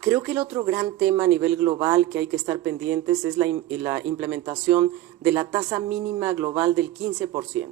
Creo que el otro gran tema a nivel global que hay que estar pendientes es la implementación de la tasa mínima global del 15%.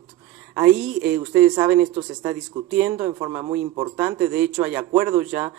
Ahí, ustedes saben, esto se está discutiendo en forma muy importante, de hecho hay acuerdos ya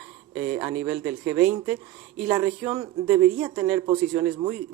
a nivel del G20, y la región debería tener posiciones muy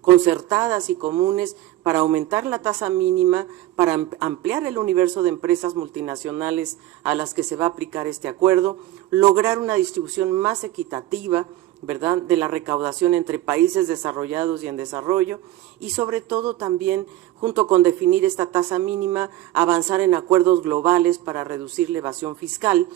concertadas y comunes para aumentar la tasa mínima, para ampliar el universo de empresas multinacionales a las que se va a aplicar este acuerdo, lograr una distribución más equitativa, ¿verdad?, de la recaudación entre países desarrollados y en desarrollo, y sobre todo también, junto con definir esta tasa mínima, avanzar en acuerdos globales para reducir la evasión fiscal,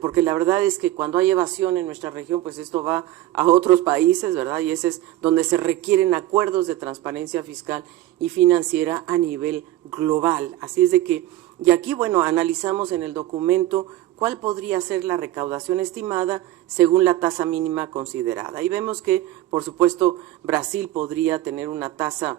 porque la verdad es que cuando hay evasión en nuestra región, pues esto va a otros países, ¿verdad?, y ese es donde se requieren acuerdos de transparencia fiscal y financiera a nivel global. Así es de que, y aquí, bueno, analizamos en el documento cuál podría ser la recaudación estimada según la tasa mínima considerada. Y vemos que, por supuesto, Brasil podría tener una tasa,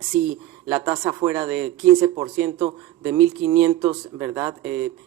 si la tasa fuera de 15%, de 1.500, ¿verdad?,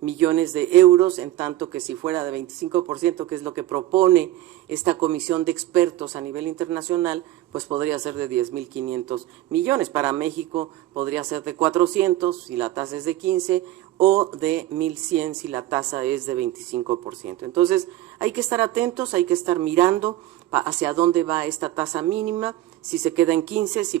millones de euros, en tanto que si fuera de 25%, que es lo que propone esta comisión de expertos a nivel internacional, pues podría ser de 10.500 millones. Para México podría ser de 400 si la tasa es de 15, o de 1.100 si la tasa es de 25%. Entonces, hay que estar atentos, hay que estar mirando hacia dónde va esta tasa mínima, si se queda en 15, si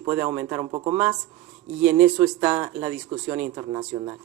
puede aumentar un poco más, y en eso está la discusión internacional.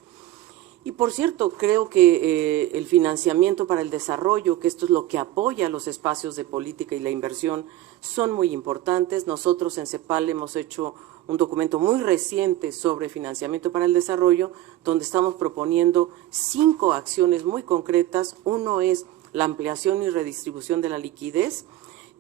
Y por cierto, creo que el financiamiento para el desarrollo, que esto es lo que apoya los espacios de política y la inversión, son muy importantes. Nosotros en CEPAL hemos hecho un documento muy reciente sobre financiamiento para el desarrollo, donde estamos proponiendo 5 acciones muy concretas. Uno es la ampliación y redistribución de la liquidez,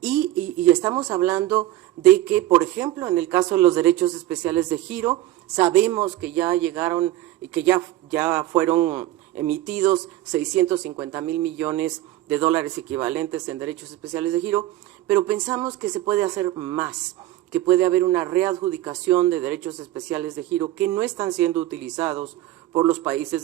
y estamos hablando de que, por ejemplo, en el caso de los derechos especiales de giro, sabemos que ya llegaron y que ya fueron emitidos 650,000 millones de dólares equivalentes en derechos especiales de giro, pero pensamos que se puede hacer más, que puede haber una readjudicación de derechos especiales de giro que no están siendo utilizados por los países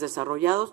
desarrollados,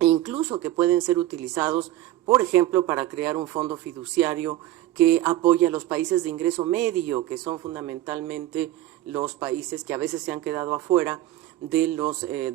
e incluso que pueden ser utilizados, por ejemplo, para crear un fondo fiduciario que apoya a los países de ingreso medio, que son fundamentalmente los países que a veces se han quedado afuera de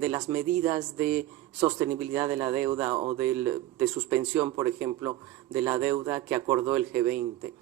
las medidas de sostenibilidad de la deuda o de suspensión, por ejemplo, de la deuda que acordó el G20.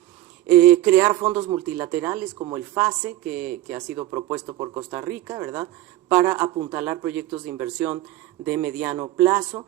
Crear fondos multilaterales como el FASE, que ha sido propuesto por Costa Rica, ¿verdad?, para apuntalar proyectos de inversión de mediano plazo.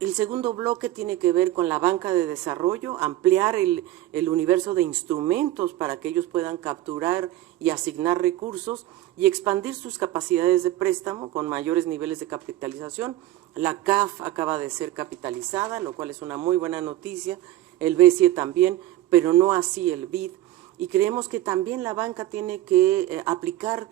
El segundo bloque tiene que ver con la banca de desarrollo, ampliar el universo de instrumentos para que ellos puedan capturar y asignar recursos y expandir sus capacidades de préstamo con mayores niveles de capitalización. La CAF acaba de ser capitalizada, lo cual es una muy buena noticia, el BCE también, pero no así el BID. Y creemos que también la banca tiene que aplicar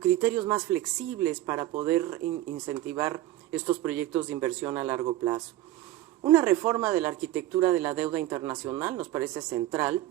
criterios más flexibles para poder incentivar estos proyectos de inversión a largo plazo. Una reforma de la arquitectura de la deuda internacional nos parece central,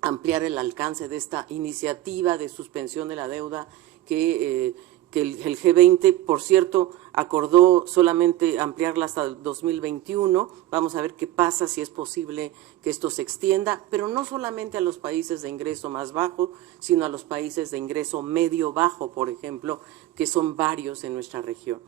ampliar el alcance de esta iniciativa de suspensión de la deuda que el G20, por cierto, acordó solamente ampliarla hasta el 2021. Vamos a ver qué pasa, si es posible que esto se extienda, pero no solamente a los países de ingreso más bajo, sino a los países de ingreso medio-bajo, por ejemplo, que son varios en nuestra región.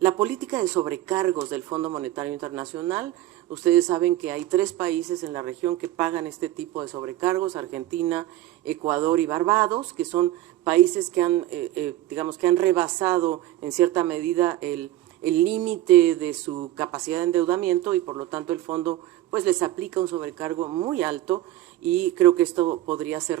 La política de sobrecargos del Fondo Monetario Internacional, ustedes saben que hay 3 países en la región que pagan este tipo de sobrecargos: Argentina, Ecuador y Barbados, que son países que han rebasado en cierta medida el límite de su capacidad de endeudamiento, y por lo tanto el fondo pues les aplica un sobrecargo muy alto, y creo que esto podría ser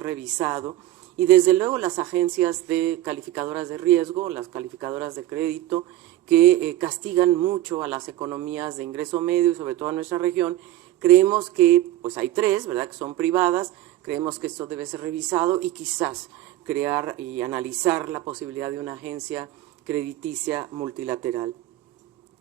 revisado. Y desde luego las agencias de calificadoras de riesgo, las calificadoras de crédito, que castigan mucho a las economías de ingreso medio y sobre todo a nuestra región. Creemos que pues hay 3, ¿verdad?, que son privadas. Creemos que esto debe ser revisado y quizás crear y analizar la posibilidad de una agencia crediticia multilateral.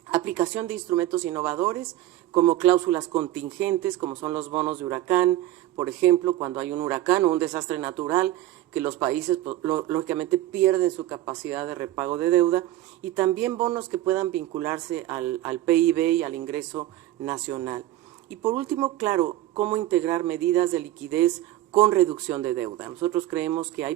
Aplicación de instrumentos innovadores como cláusulas contingentes, como son los bonos de huracán, por ejemplo, cuando hay un huracán o un desastre natural, que los países pues, lógicamente pierden su capacidad de repago de deuda, y también bonos que puedan vincularse al PIB y al ingreso nacional. Y por último, claro, cómo integrar medidas de liquidez con reducción de deuda. Nosotros creemos que hay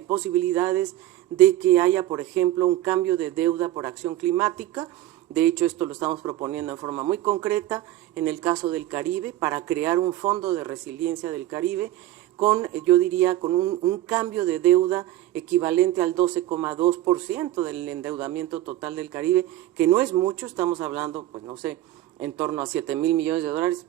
posibilidades de que haya, por ejemplo, un cambio de deuda por acción climática. De hecho, esto lo estamos proponiendo en forma muy concreta en el caso del Caribe, para crear un fondo de resiliencia del Caribe con, yo diría, con un cambio de deuda equivalente al 12,2% del endeudamiento total del Caribe, que no es mucho, estamos hablando, pues no sé, en torno a 7,000 millones de dólares,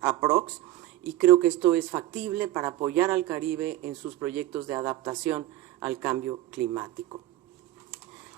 aprox, y creo que esto es factible para apoyar al Caribe en sus proyectos de adaptación al cambio climático.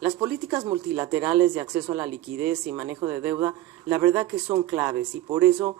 Las políticas multilaterales de acceso a la liquidez y manejo de deuda, la verdad que son claves, y por eso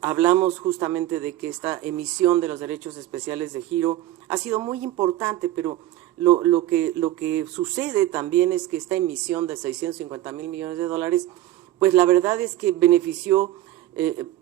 hablamos justamente de que esta emisión de los derechos especiales de giro ha sido muy importante, pero lo que sucede también es que esta emisión de 650,000 millones de dólares, pues la verdad es que benefició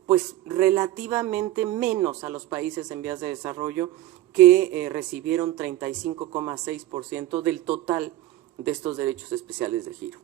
pues relativamente menos a los países en vías de desarrollo, que recibieron 35,6% del total de estos derechos especiales de giro.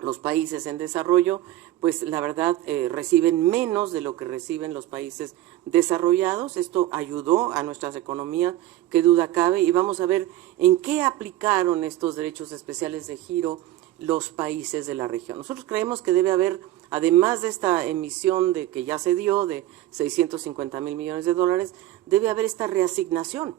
Los países en desarrollo, pues la verdad reciben menos de lo que reciben los países desarrollados. Esto ayudó a nuestras economías, qué duda cabe, y vamos a ver en qué aplicaron estos derechos especiales de giro los países de la región. Nosotros creemos que debe haber, además de esta emisión que ya se dio de 650,000 millones de dólares, debe haber esta reasignación,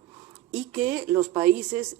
y que los países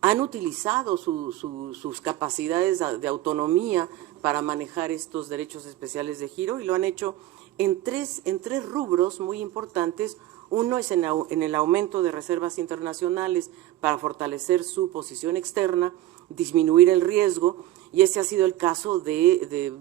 han utilizado sus capacidades de autonomía para manejar estos derechos especiales de giro, y lo han hecho en tres rubros muy importantes. Uno es en el aumento de reservas internacionales para fortalecer su posición externa, disminuir el riesgo, y ese ha sido el caso de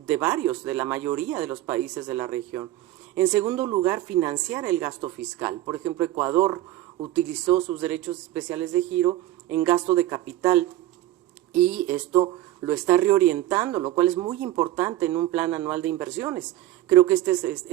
la mayoría de los países de la región. En segundo lugar, financiar el gasto fiscal. Por ejemplo, Ecuador utilizó sus derechos especiales de giro en gasto de capital, y esto lo está reorientando, lo cual es muy importante en un plan anual de inversiones. Creo que esta es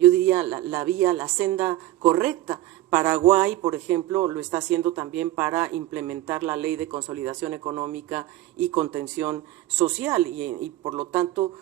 yo diría, la vía, la senda correcta. Paraguay, por ejemplo, lo está haciendo también para implementar la Ley de Consolidación Económica y Contención Social, y por lo tanto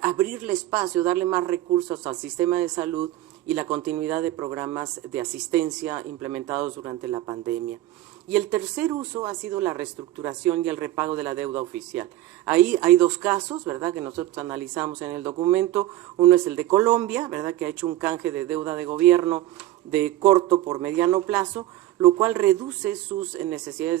abrirle espacio, darle más recursos al sistema de salud y la continuidad de programas de asistencia implementados durante la pandemia. Y el tercer uso ha sido la reestructuración y el repago de la deuda oficial. Ahí hay dos casos, ¿verdad?, que nosotros analizamos en el documento. Uno es el de Colombia, ¿verdad?, que ha hecho un canje de deuda de gobierno de corto por mediano plazo, lo cual reduce sus necesidades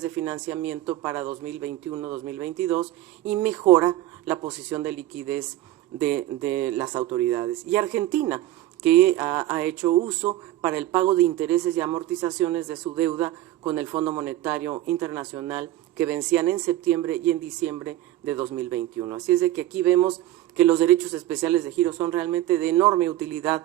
de financiamiento para 2021-2022 y mejora la posición de liquidez de las autoridades. Y Argentina, que ha hecho uso para el pago de intereses y amortizaciones de su deuda con el Fondo Monetario Internacional, que vencían en septiembre y en diciembre de 2021. Así es de que aquí vemos que los derechos especiales de giro son realmente de enorme utilidad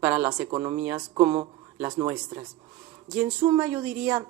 para las economías como las nuestras. Y en suma, yo diría,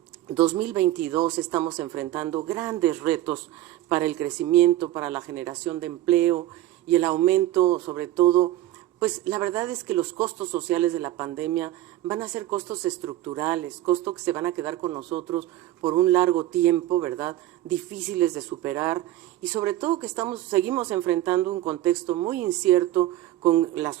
2022 estamos enfrentando grandes retos para el crecimiento, para la generación de empleo y el aumento, sobre todo, pues la verdad es que los costos sociales de la pandemia van a ser costos estructurales, costos que se van a quedar con nosotros por un largo tiempo, ¿verdad?, difíciles de superar, y sobre todo que seguimos enfrentando un contexto muy incierto con las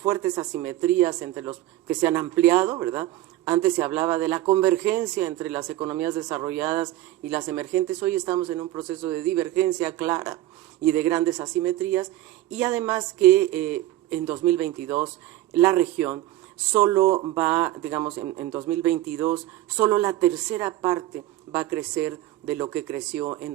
fuertes asimetrías entre los que se han ampliado, ¿verdad? Antes se hablaba de la convergencia entre las economías desarrolladas y las emergentes. Hoy estamos en un proceso de divergencia clara y de grandes asimetrías, y además que en 2022 la región solo va, digamos, en 2022, solo la tercera parte va a crecer de lo que creció en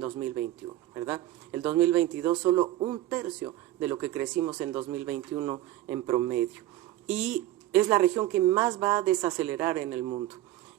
2021, ¿verdad? El 2022 solo un tercio de lo que crecimos en 2021 en promedio. Y es la región que más va a desacelerar en el mundo,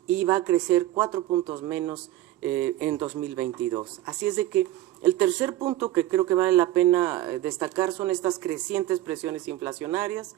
y va a crecer 4 puntos menos en 2022. Así es de que el tercer punto que creo que vale la pena destacar son estas crecientes presiones inflacionarias.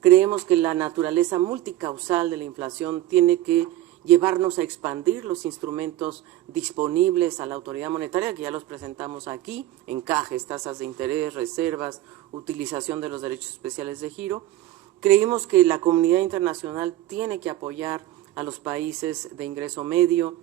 Creemos que la naturaleza multicausal de la inflación tiene que llevarnos a expandir los instrumentos disponibles a la autoridad monetaria, que ya los presentamos aquí: encajes, tasas de interés, reservas, utilización de los derechos especiales de giro. Creemos que la comunidad internacional tiene que apoyar a los países de ingreso medio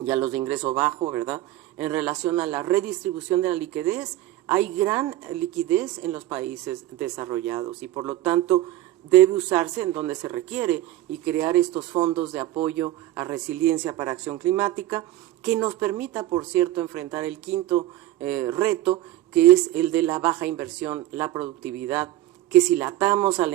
y a los de ingreso bajo, ¿verdad?, en relación a la redistribución de la liquidez. Hay gran liquidez en los países desarrollados, y por lo tanto debe usarse en donde se requiere y crear estos fondos de apoyo a resiliencia para acción climática que nos permita, por cierto, enfrentar el quinto reto, que es el de la baja inversión, la productividad, que si la atamos al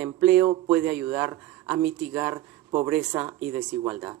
empleo puede ayudar a mitigar pobreza y desigualdad.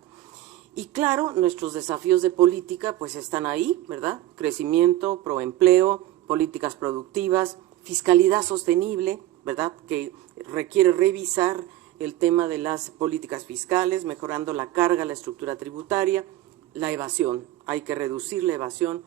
Y claro, nuestros desafíos de política pues están ahí, ¿verdad? Crecimiento, proempleo, políticas productivas, fiscalidad sostenible, ¿verdad?, que requiere revisar el tema de las políticas fiscales, mejorando la carga, la estructura tributaria, la evasión, hay que reducir la evasión,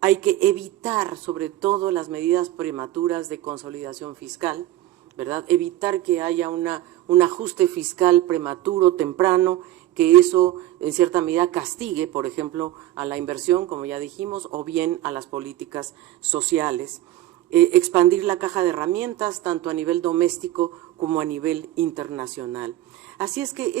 hay que evitar sobre todo las medidas prematuras de consolidación fiscal, ¿verdad?, evitar que haya un ajuste fiscal prematuro, temprano, que eso en cierta medida castigue, por ejemplo, a la inversión, como ya dijimos, o bien a las políticas sociales. Expandir la caja de herramientas tanto a nivel doméstico como a nivel internacional. Así es que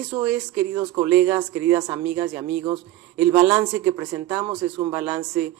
eso es, queridos colegas, queridas amigas y amigos, el balance que presentamos es un balance,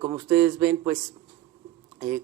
como ustedes ven, pues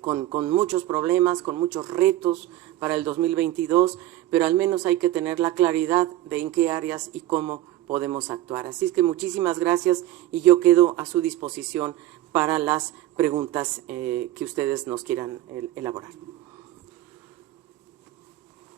con muchos problemas, con muchos retos para el 2022, pero al menos hay que tener la claridad de en qué áreas y cómo podemos actuar. Así es que muchísimas gracias y yo quedo a su disposición para las preguntas que ustedes nos quieran elaborar.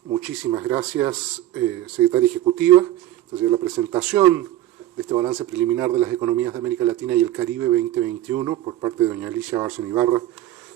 Muchísimas gracias, secretaria ejecutiva. Esta es la presentación de este balance preliminar de las economías de América Latina y el Caribe 2021 por parte de doña Alicia Bárcena Ibarra,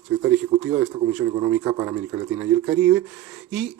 secretaria ejecutiva de esta Comisión Económica para América Latina y el Caribe. Y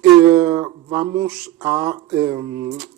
vamos a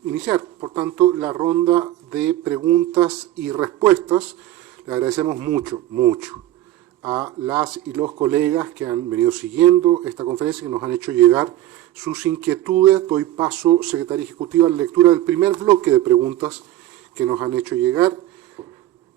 iniciar, por tanto, la ronda de preguntas y respuestas. Le agradecemos mucho a las y los colegas que han venido siguiendo esta conferencia y que nos han hecho llegar sus inquietudes. Doy paso, secretaria ejecutiva, a la lectura del primer bloque de preguntas que nos han hecho llegar.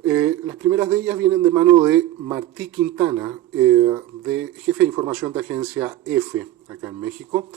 Las primeras de ellas vienen de mano de Martí Quintana, de jefe de información de agencia EFE, acá en México,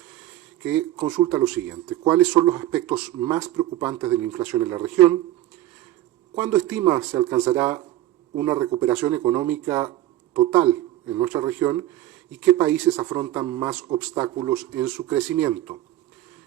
que consulta lo siguiente: ¿cuáles son los aspectos más preocupantes de la inflación en la región? ¿Cuándo estima se alcanzará una recuperación económica total en nuestra región y qué países afrontan más obstáculos en su crecimiento?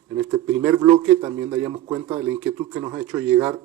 En este primer bloque también daríamos cuenta de la inquietud que nos ha hecho llegar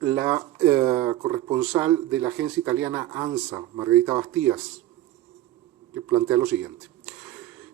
la corresponsal de la agencia italiana ANSA, Margarita Bastías, que plantea lo siguiente: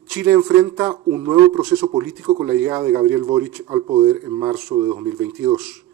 Chile enfrenta un nuevo proceso político con la llegada de Gabriel Boric al poder en marzo de 2022.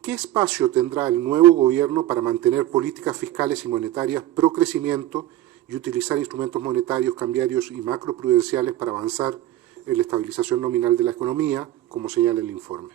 ¿Qué espacio tendrá el nuevo gobierno para mantener políticas fiscales y monetarias pro crecimiento y utilizar instrumentos monetarios, cambiarios y macroprudenciales para avanzar en la estabilización nominal de la economía, como señala el informe?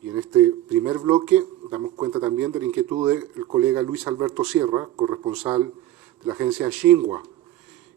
Y en este primer bloque damos cuenta también de la inquietud del colega Luis Alberto Sierra, corresponsal de la agencia Xinhua,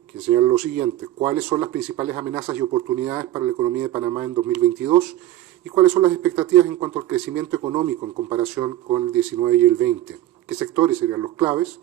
que señala lo siguiente: ¿cuáles son las principales amenazas y oportunidades para la economía de Panamá en 2022? ¿Y cuáles son las expectativas en cuanto al crecimiento económico en comparación con el 19 y el 20? ¿Qué sectores serían los claves?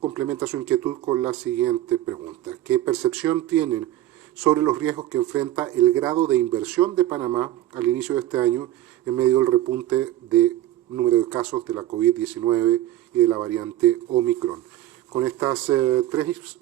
Complementa su inquietud con la siguiente pregunta: ¿qué percepción tienen sobre los riesgos que enfrenta el grado de inversión de Panamá al inicio de este año en medio del repunte de número de casos de la COVID-19 y de la variante Omicron? Con estas tres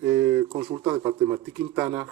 consultas de parte de Martí Quintana,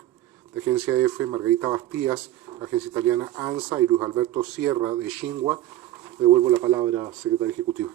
de agencia EFE, Margarita Bastías, agencia italiana ANSA, y Luis Alberto Sierra, de Xinhua, devuelvo la palabra, secretaria ejecutiva.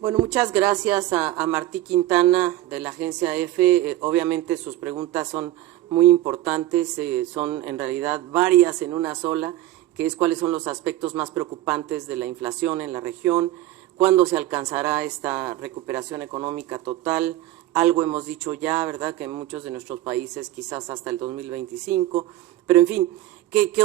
Bueno, muchas gracias a Martí Quintana, de la agencia EFE. Obviamente sus preguntas son muy importantes, son en realidad varias en una sola, que es cuáles son los aspectos más preocupantes de la inflación en la región, cuándo se alcanzará esta recuperación económica total. Algo hemos dicho ya, ¿verdad?, que en muchos de nuestros países quizás hasta el 2025, pero en fin, ¿qué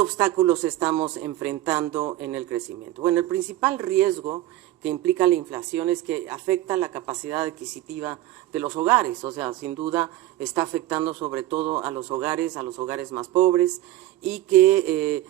obstáculos estamos enfrentando en el crecimiento? Bueno, el principal riesgo que implica la inflación es que afecta la capacidad adquisitiva de los hogares, o sea, sin duda está afectando sobre todo a los hogares más pobres y que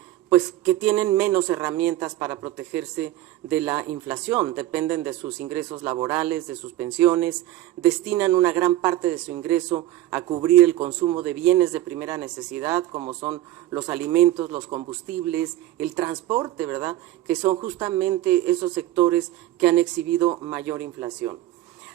que tienen menos herramientas para protegerse de la inflación, dependen de sus ingresos laborales, de sus pensiones, destinan una gran parte de su ingreso a cubrir el consumo de bienes de primera necesidad, como son los alimentos, los combustibles, el transporte, ¿verdad?, que son justamente esos sectores que han exhibido mayor inflación.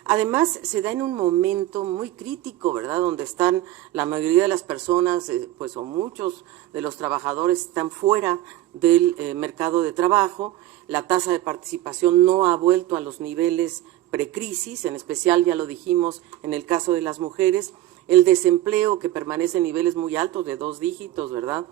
Además, se da en un momento muy crítico, ¿verdad?, donde están la mayoría de las personas, pues o muchos de los trabajadores están fuera del mercado de trabajo, la tasa de participación no ha vuelto a los niveles precrisis, en especial, ya lo dijimos, en el caso de las mujeres, el desempleo que permanece en niveles muy altos, de 2 dígitos, ¿verdad?,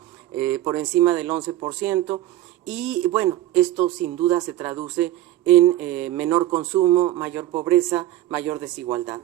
por encima del 11%, y bueno, esto sin duda se traduce en menor consumo, mayor pobreza, mayor desigualdad.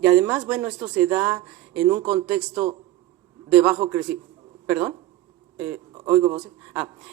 Y además, bueno, esto se da en un contexto de bajo crecimiento, perdón, oigo voces.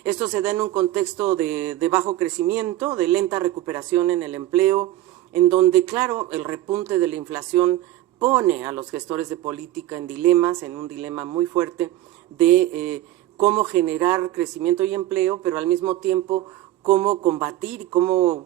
Esto se da en un contexto de bajo crecimiento, de lenta recuperación en el empleo, en donde, claro, el repunte de la inflación pone a los gestores de política en dilemas, en un dilema muy fuerte de cómo generar crecimiento y empleo, pero al mismo tiempo cómo combatir y cómo,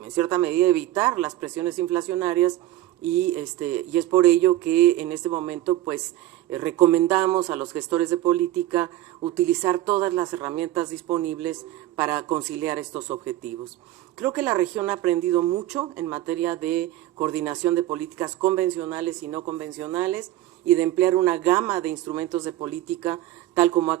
en cierta medida, evitar las presiones inflacionarias, y es por ello que en este momento pues recomendamos a los gestores de política utilizar todas las herramientas disponibles para conciliar estos objetivos. Creo que la región ha aprendido mucho en materia de coordinación de políticas convencionales y no convencionales y de emplear una gama de instrumentos de política tal como ha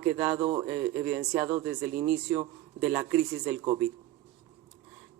quedado evidenciado desde el inicio de la crisis del COVID.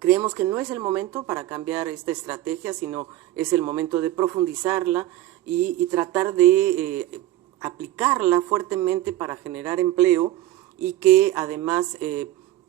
Creemos que no es el momento para cambiar esta estrategia, sino es el momento de profundizarla y tratar de aplicarla fuertemente para generar empleo y que además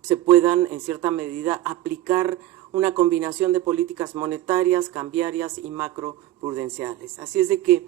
se puedan en cierta medida aplicar una combinación de políticas monetarias, cambiarias y macroprudenciales. Así es de que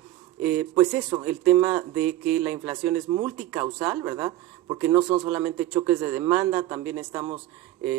pues eso, el tema de que la inflación es multicausal, ¿verdad?, porque no son solamente choques de demanda, también estamos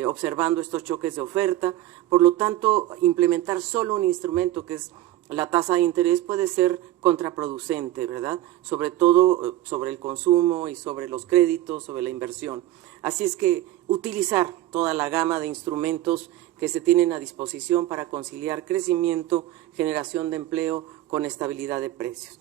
observando estos choques de oferta. Por lo tanto, implementar solo un instrumento que es la tasa de interés puede ser contraproducente, ¿verdad?, sobre todo sobre el consumo y sobre los créditos, sobre la inversión. Así es que utilizar toda la gama de instrumentos que se tienen a disposición para conciliar crecimiento, generación de empleo con estabilidad de precios.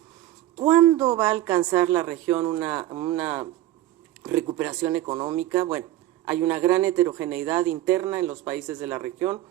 ¿Cuándo va a alcanzar la región una recuperación económica? Bueno, hay una gran heterogeneidad interna en los países de la región.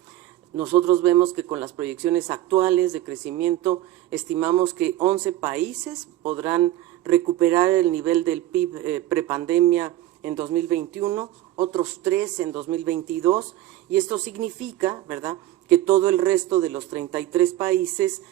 Nosotros vemos que con las proyecciones actuales de crecimiento estimamos que 11 países podrán recuperar el nivel del PIB prepandemia en 2021, otros 3 en 2022, y esto significa, ¿verdad?, que todo el resto de los 33 países,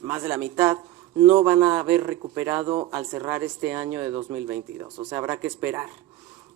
más de la mitad, no van a haber recuperado al cerrar este año de 2022, o sea, habrá que esperar.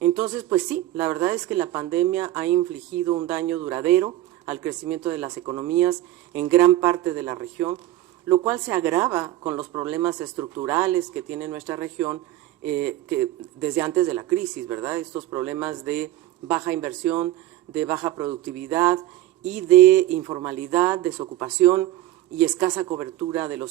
Entonces, pues sí, la verdad es que la pandemia ha infligido un daño duradero al crecimiento de las economías en gran parte de la región, lo cual se agrava con los problemas estructurales que tiene nuestra región que desde antes de la crisis, ¿verdad? Estos problemas de baja inversión, de baja productividad y de informalidad, desocupación y escasa cobertura de los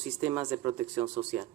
sistemas de protección social.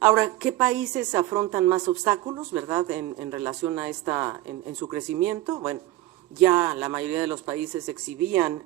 Ahora, ¿qué países afrontan más obstáculos, verdad, en relación a en su crecimiento? Bueno, ya la mayoría de los países exhibían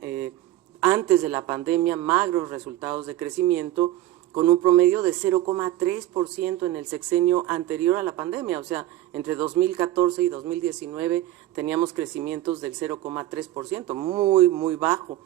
antes de la pandemia magros resultados de crecimiento, con un promedio de 0,3% en el sexenio anterior a la pandemia, o sea, entre 2014 y 2019 teníamos crecimientos del 0,3%, muy, muy bajo.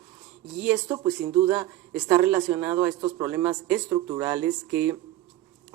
Y esto, pues, sin duda, está relacionado a estos problemas estructurales que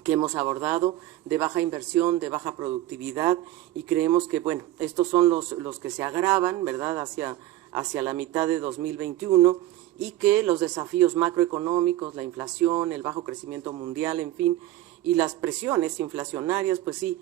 hemos abordado, de baja inversión, de baja productividad, y creemos que, bueno, estos son los que se agravan, ¿verdad?, hacia la mitad de 2021, y que los desafíos macroeconómicos, la inflación, el bajo crecimiento mundial, en fin, y las presiones inflacionarias, pues sí,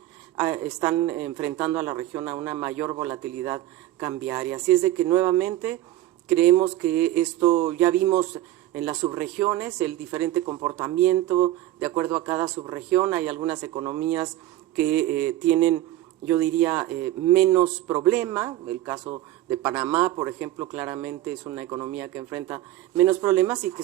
están enfrentando a la región a una mayor volatilidad cambiaria. Así es de que nuevamente creemos que esto ya vimos en las subregiones, el diferente comportamiento de acuerdo a cada subregión. Hay algunas economías que tienen, yo diría, menos problema. El caso de Panamá, por ejemplo, claramente es una economía que enfrenta menos problemas y que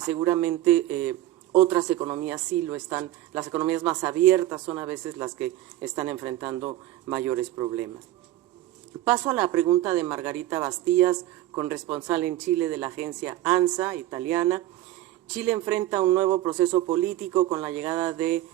seguramente otras economías sí lo están. Las economías más abiertas son a veces las que están enfrentando mayores problemas. Paso a la pregunta de Margarita Bastías, corresponsal en Chile de la agencia ANSA italiana. Chile enfrenta un nuevo proceso político con la llegada de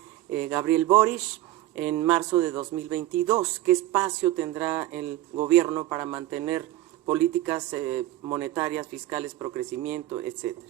Gabriel Boric en marzo de 2022. ¿Qué espacio tendrá el gobierno para mantener políticas monetarias, fiscales, pro crecimiento, etcétera?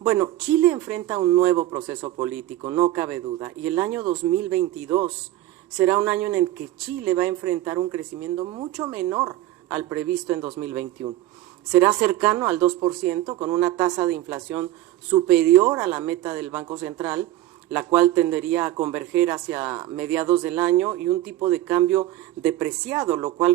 Bueno, Chile enfrenta un nuevo proceso político, no cabe duda, y el año 2022 será un año en el que Chile va a enfrentar un crecimiento mucho menor al previsto en 2021. Será cercano al 2%, con una tasa de inflación superior a la meta del Banco Central, la cual tendería a converger hacia mediados del año, y un tipo de cambio depreciado, lo cual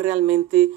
realmente,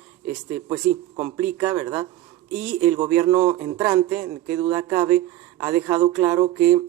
pues sí, complica, ¿verdad? Y el gobierno entrante, qué duda cabe, ha dejado claro que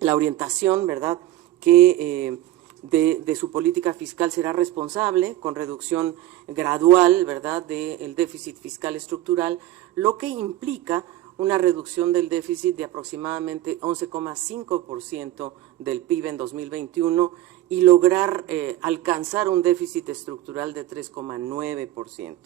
la orientación, ¿verdad?, que de su política fiscal será responsable, con reducción gradual, ¿verdad?, del déficit fiscal estructural, lo que implica una reducción del déficit de aproximadamente 11,5% del PIB en 2021 y lograr alcanzar un déficit estructural de 3,9%.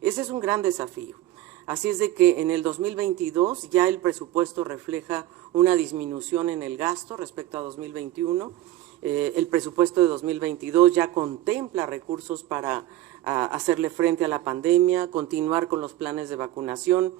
Ese es un gran desafío. Así es de que en el 2022 ya el presupuesto refleja una disminución en el gasto respecto a 2021. El presupuesto de 2022 ya contempla recursos para hacerle frente a la pandemia, continuar con los planes de vacunación,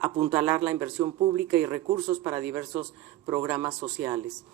apuntalar la inversión pública y recursos para diversos programas sociales.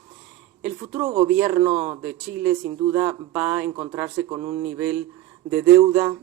El futuro gobierno de Chile sin duda va a encontrarse con un nivel de deuda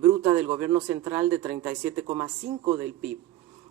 bruta del gobierno central de 37,5% del PIB.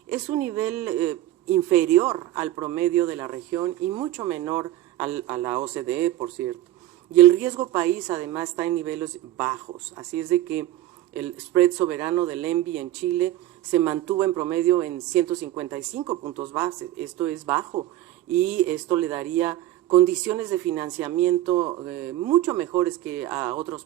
Es un nivel inferior al promedio de la región y mucho menor a la OCDE, por cierto. Y el riesgo país además está en niveles bajos, así es de que el spread soberano del ENBI en Chile se mantuvo en promedio en 155 puntos base. Esto es bajo y esto le daría condiciones de financiamiento mucho mejores que a otros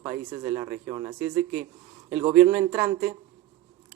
países de la región. Así es de que el gobierno entrante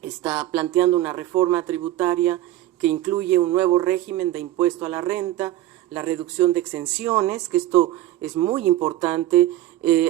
está planteando una reforma tributaria que incluye un nuevo régimen de impuesto a la renta, la reducción de exenciones, que esto es muy importante,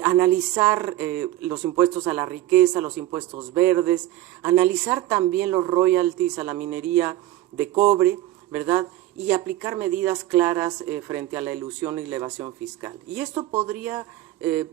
analizar los impuestos a la riqueza, los impuestos verdes, analizar también los royalties a la minería de cobre, ¿verdad?, y aplicar medidas claras frente a la elusión y la evasión fiscal. Y esto podría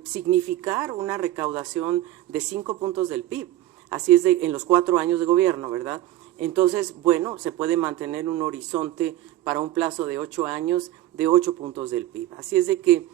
significar una recaudación de 5 puntos del PIB, así es en los 4 años de gobierno, ¿verdad? Entonces, bueno, se puede mantener un horizonte para un plazo de 8 años de 8 puntos del PIB. Así es de que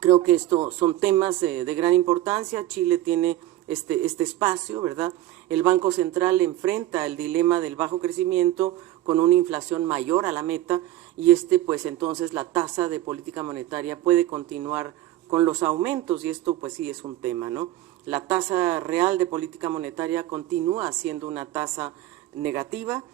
creo que estos son temas de gran importancia. Chile tiene este espacio, ¿verdad? El Banco Central enfrenta el dilema del bajo crecimiento con una inflación mayor a la meta y pues entonces la tasa de política monetaria puede continuar con los aumentos y esto pues sí es un tema, ¿no? La tasa real de política monetaria continúa siendo una tasa negativa,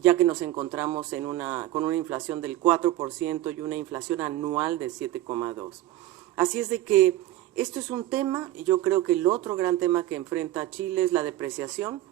ya que nos encontramos con una inflación del 4% y una inflación anual de 7,2%. Así es de que esto es un tema, y yo creo que el otro gran tema que enfrenta Chile es la depreciación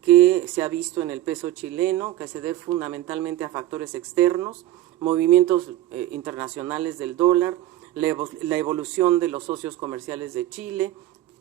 que se ha visto en el peso chileno, que se debe fundamentalmente a factores externos, movimientos internacionales del dólar, la evolución de los socios comerciales de Chile,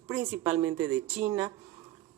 principalmente de China,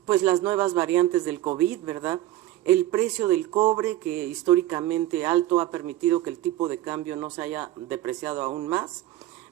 pues las nuevas variantes del COVID, ¿verdad? El precio del cobre, que históricamente alto ha permitido que el tipo de cambio no se haya depreciado aún más.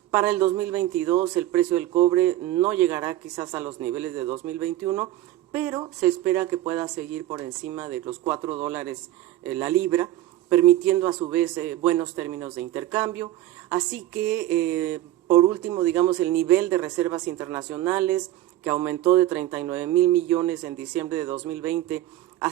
Para el 2022 el precio del cobre no llegará quizás a los niveles de 2021, pero se espera que pueda seguir por encima de los $4 la libra, permitiendo a su vez buenos términos de intercambio. Así que, por último, digamos, el nivel de reservas internacionales, que aumentó de 39,000 millones en diciembre de 2020 a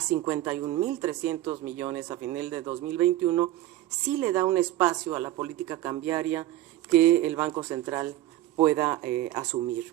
51,300 millones a final de 2021, sí le da un espacio a la política cambiaria que el Banco Central pueda asumir.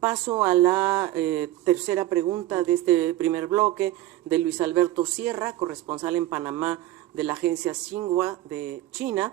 Paso a la tercera pregunta de este primer bloque de Luis Alberto Sierra, corresponsal en Panamá de la agencia Xinhua de China.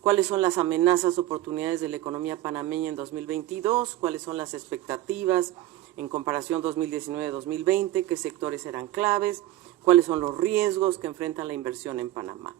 ¿Cuáles son las amenazas, oportunidades de la economía panameña en 2022? ¿Cuáles son las expectativas en comparación 2019-2020? ¿Qué sectores serán claves? ¿Cuáles son los riesgos que enfrenta la inversión en Panamá?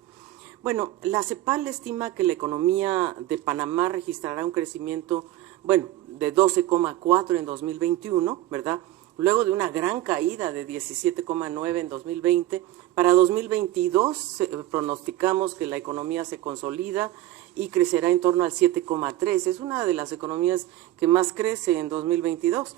Bueno, la CEPAL estima que la economía de Panamá registrará un crecimiento, bueno, de 12,4 en 2021, ¿verdad? Luego de una gran caída de 17,9 en 2020. Para 2022 pronosticamos que la economía se consolida y crecerá en torno al 7,3. Es una de las economías que más crece en 2022.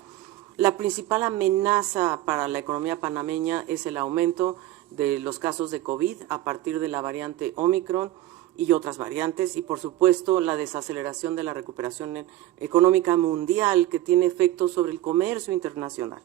La principal amenaza para la economía panameña es el aumento de los casos de COVID a partir de la variante Omicron y otras variantes, y por supuesto la desaceleración de la recuperación económica mundial que tiene efectos sobre el comercio internacional.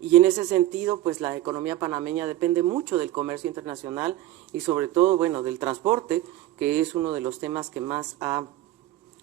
Y en ese sentido, pues la economía panameña depende mucho del comercio internacional y sobre todo, bueno, del transporte, que es uno de los temas que más ha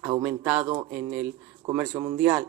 aumentado en el comercio mundial.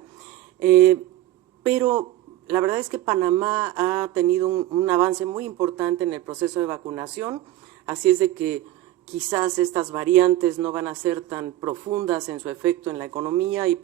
Pero la verdad es que Panamá ha tenido un avance muy importante en el proceso de vacunación, así es de que quizás estas variantes no van a ser tan profundas en su efecto en la economía y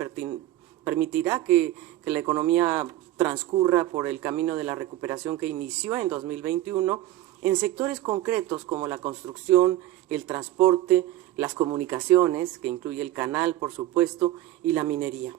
permitirá que la economía transcurra por el camino de la recuperación que inició en 2021 en sectores concretos como la construcción, el transporte, las comunicaciones, que incluye el canal, por supuesto, y la minería.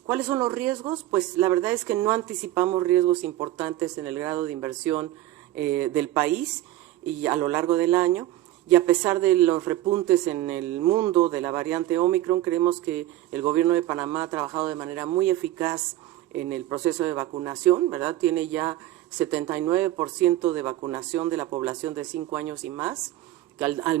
¿Cuáles son los riesgos? Pues la verdad es que no anticipamos riesgos importantes en el grado de inversión del país y a lo largo del año. Y a pesar de los repuntes en el mundo de la variante Omicron, creemos que el gobierno de Panamá ha trabajado de manera muy eficaz en el proceso de vacunación, ¿verdad? Tiene ya 79% de vacunación de la población de 5 años y más, que al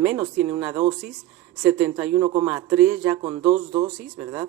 menos tiene una dosis, 71,3 ya con 2 dosis, ¿verdad?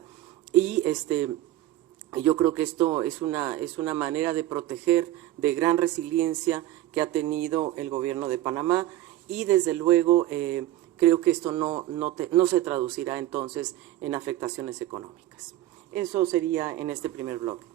Y yo creo que esto es una manera de proteger de gran resiliencia que ha tenido el gobierno de Panamá y desde luego creo que esto no se traducirá entonces en afectaciones económicas. Eso sería en este primer bloque.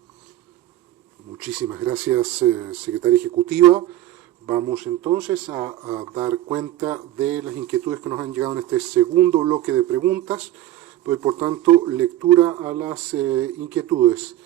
Muchísimas gracias, secretaria ejecutiva. Vamos entonces a dar cuenta de las inquietudes que nos han llegado en este segundo bloque de preguntas. Doy, por tanto, lectura a las inquietudes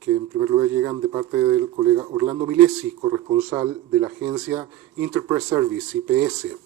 que en primer lugar llegan de parte del colega Orlando Milesi, corresponsal de la agencia Interpress Service, IPS.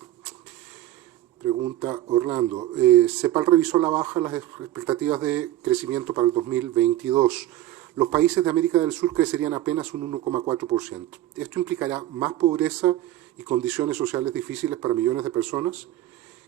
Pregunta Orlando, CEPAL revisó a la baja las expectativas de crecimiento para el 2022. Los países de América del Sur crecerían apenas un 1,4%. ¿Esto implicará más pobreza y condiciones sociales difíciles para millones de personas?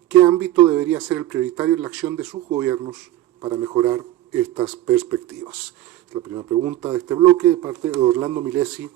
¿Qué ámbito debería ser el prioritario en la acción de sus gobiernos para mejorar estas perspectivas? Es la primera pregunta de este bloque de parte de Orlando Milesi,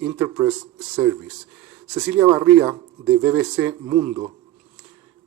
Interpress Service. Cecilia Barría, de BBC Mundo,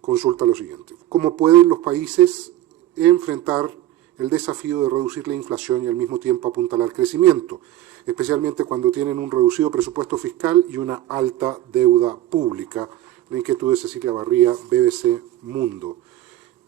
consulta lo siguiente. ¿Cómo pueden los países enfrentar el desafío de reducir la inflación y al mismo tiempo apuntalar crecimiento, especialmente cuando tienen un reducido presupuesto fiscal y una alta deuda pública? La inquietud de Cecilia Barría, BBC Mundo.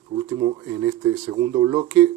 Por último, en este segundo bloque,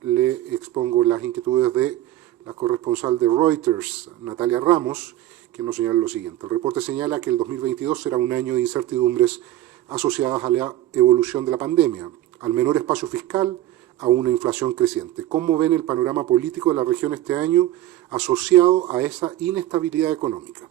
le expongo las inquietudes de la corresponsal de Reuters, Natalia Ramos, que nos señala lo siguiente. El reporte señala que el 2022 será un año de incertidumbres asociadas a la evolución de la pandemia, al menor espacio fiscal, a una inflación creciente. ¿Cómo ven el panorama político de la región este año asociado a esa inestabilidad económica?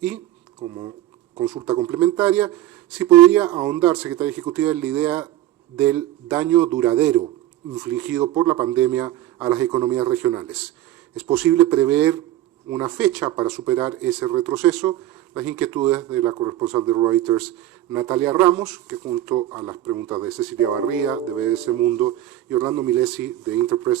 Y, como consulta complementaria, si podría ahondar, secretaria ejecutiva, en la idea del daño duradero infligido por la pandemia a las economías regionales. ¿Es posible prever una fecha para superar ese retroceso? Las inquietudes de la corresponsal de Reuters, Natalia Ramos, que junto a las preguntas de Cecilia Barría, de BBC Mundo, y Orlando Milesi, de Interpress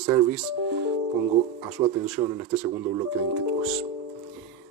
Service, pongo a su atención en este segundo bloque de inquietudes.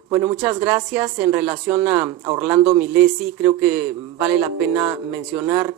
Bueno, muchas gracias. En relación a Orlando Milesi, creo que vale la pena mencionar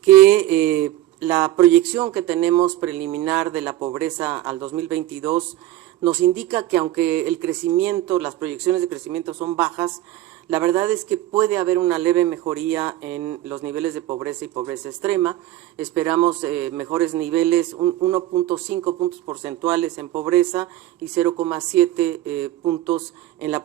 que la proyección que tenemos preliminar de la pobreza al 2022 nos indica que aunque el crecimiento, las proyecciones de crecimiento son bajas, la verdad es que puede haber una leve mejoría en los niveles de pobreza y pobreza extrema. Esperamos mejores niveles, 1.5 puntos porcentuales en pobreza y 0,7 puntos en la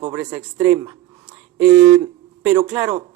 pobreza extrema. Pero claro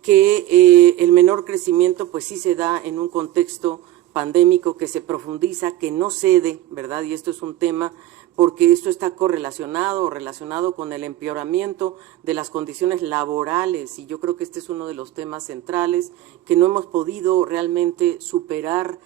que el menor crecimiento pues sí se da en un contexto pandémico que se profundiza, que no cede, ¿verdad? Y esto es un tema porque esto está correlacionado o relacionado con el empeoramiento de las condiciones laborales, y yo creo que este es uno de los temas centrales, que no hemos podido realmente superar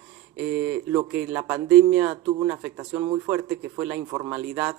lo que la pandemia tuvo una afectación muy fuerte, que fue la informalidad,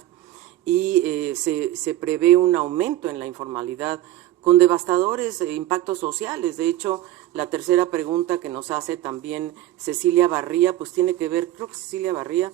y se prevé un aumento en la informalidad con devastadores impactos sociales. De hecho, la tercera pregunta que nos hace también Cecilia Barría, pues tiene que ver, creo que Cecilia Barría,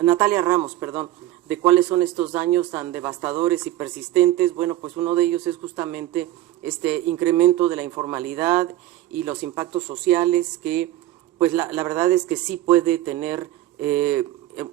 Natalia Ramos, perdón, de cuáles son estos daños tan devastadores y persistentes. Bueno, pues uno de ellos es justamente este incremento de la informalidad y los impactos sociales que, pues la verdad es que sí puede tener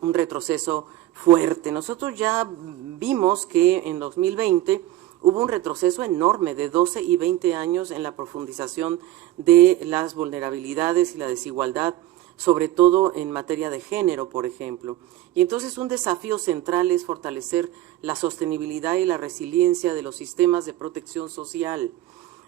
un retroceso fuerte. Nosotros ya vimos que en 2020 hubo un retroceso enorme de 12 y 20 años en la profundización de las vulnerabilidades y la desigualdad, sobre todo en materia de género, por ejemplo. Y entonces un desafío central es fortalecer la sostenibilidad y la resiliencia de los sistemas de protección social,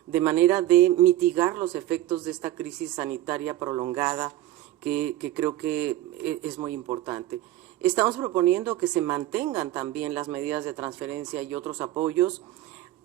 de manera de mitigar los efectos de esta crisis sanitaria prolongada, que creo que es muy importante. Estamos proponiendo que se mantengan también las medidas de transferencia y otros apoyos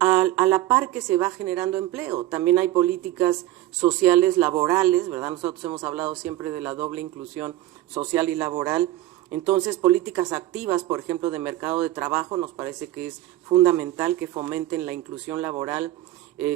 a la par que se va generando empleo. También hay políticas sociales laborales, ¿verdad? Nosotros hemos hablado siempre de la doble inclusión social y laboral. Entonces, políticas activas, por ejemplo, de mercado de trabajo, nos parece que es fundamental que fomenten la inclusión laboral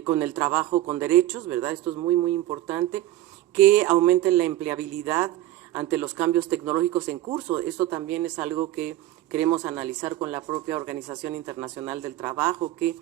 con el trabajo con derechos, ¿verdad? Esto es muy, muy importante. Que aumenten la empleabilidad ante los cambios tecnológicos en curso. Esto también es algo que queremos analizar con la propia Organización Internacional del Trabajo, que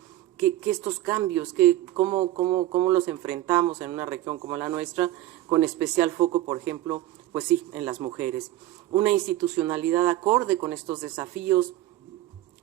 estos cambios, cómo los enfrentamos en una región como la nuestra, con especial foco, por ejemplo, pues sí, en las mujeres. Una institucionalidad acorde con estos desafíos,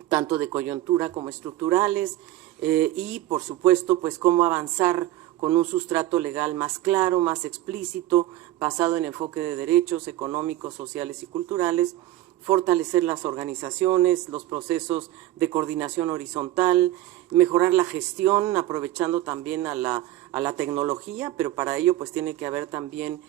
tanto de coyuntura como estructurales, y, por supuesto, pues cómo avanzar con un sustrato legal más claro, más explícito, basado en enfoque de derechos económicos, sociales y culturales, fortalecer las organizaciones, los procesos de coordinación horizontal, mejorar la gestión, aprovechando también a la tecnología, pero para ello pues tiene que haber también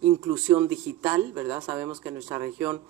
inclusión digital, ¿verdad? Sabemos que en nuestra región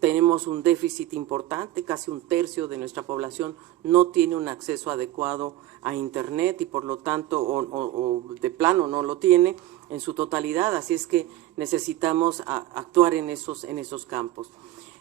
tenemos un déficit importante, casi un tercio de nuestra población no tiene un acceso adecuado a Internet y por lo tanto, o de plano no lo tiene en su totalidad, así es que necesitamos actuar en esos campos.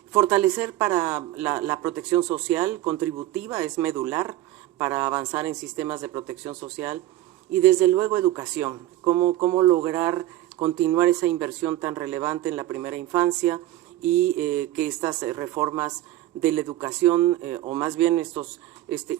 Fortalecer para la protección social contributiva es medular para avanzar en sistemas de protección social y desde luego educación, cómo lograr continuar esa inversión tan relevante en la primera infancia y que estas reformas de la educación, o más bien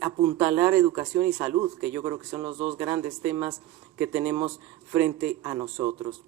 apuntalar educación y salud, que yo creo que son los dos grandes temas que tenemos frente a nosotros.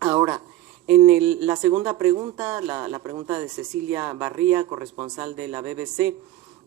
Ahora, en la segunda pregunta, la pregunta de Cecilia Barría, corresponsal de la BBC,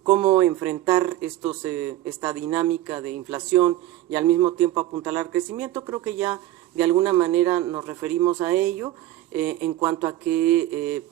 cómo enfrentar esta dinámica de inflación y al mismo tiempo apuntalar crecimiento, creo que ya de alguna manera nos referimos a ello en cuanto a que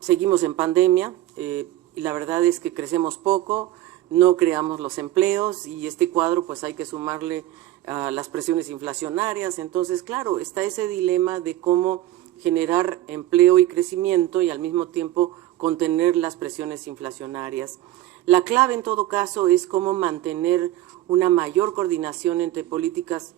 seguimos en pandemia y la verdad es que crecemos poco, no creamos los empleos y este cuadro pues hay que sumarle a las presiones inflacionarias. Entonces, claro, está ese dilema de cómo generar empleo y crecimiento y al mismo tiempo contener las presiones inflacionarias. La clave en todo caso es cómo mantener una mayor coordinación entre políticas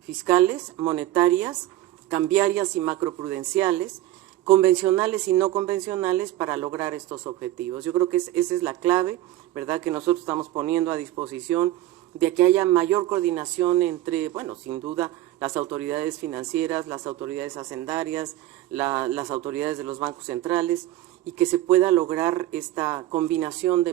fiscales, monetarias, cambiarias y macroprudenciales, convencionales y no convencionales para lograr estos objetivos. Yo creo que esa es la clave, ¿verdad?, que nosotros estamos poniendo a disposición de que haya mayor coordinación entre, bueno, sin duda, las autoridades financieras, las autoridades hacendarias, las autoridades de los bancos centrales y que se pueda lograr esta combinación de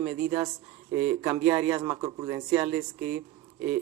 medidas cambiarias, macroprudenciales que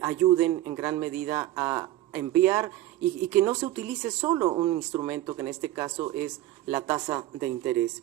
ayuden en gran medida a enviar y que no se utilice solo un instrumento que en este caso es la tasa de interés.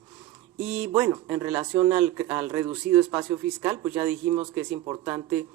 Y bueno, en relación al reducido espacio fiscal, pues ya dijimos que es importante,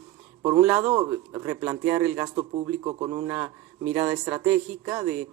por un lado, replantear el gasto público con una mirada estratégica de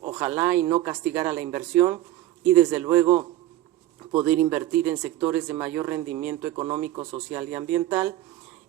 ojalá y no castigar a la inversión y desde luego poder invertir en sectores de mayor rendimiento económico, social y ambiental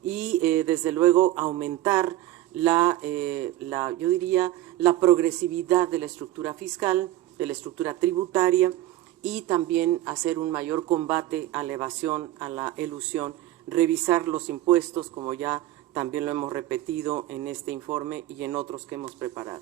y desde luego aumentar yo diría, la progresividad de la estructura fiscal, de la estructura tributaria y también hacer un mayor combate a la evasión, a la elusión, revisar los impuestos, como ya también lo hemos repetido en este informe y en otros que hemos preparado.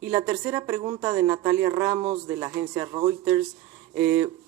Y la tercera pregunta de Natalia Ramos, de la agencia Reuters,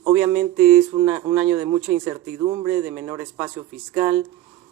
obviamente es un año de mucha incertidumbre, de menor espacio fiscal.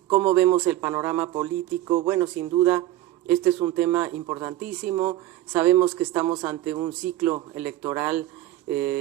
¿Cómo vemos el panorama político? Bueno, sin duda, este es un tema importantísimo. Sabemos que estamos ante un ciclo electoral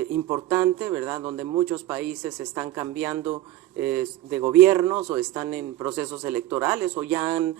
importante, ¿verdad?, donde muchos países están cambiando de gobiernos o están en procesos electorales o ya han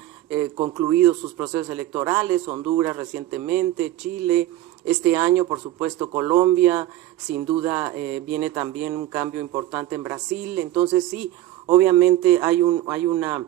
concluido sus procesos electorales, Honduras recientemente, Chile, este año, por supuesto, Colombia, sin duda viene también un cambio importante en Brasil. Entonces, sí, obviamente hay una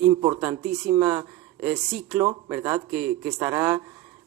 importantísima ciclo, ¿verdad?, que estará,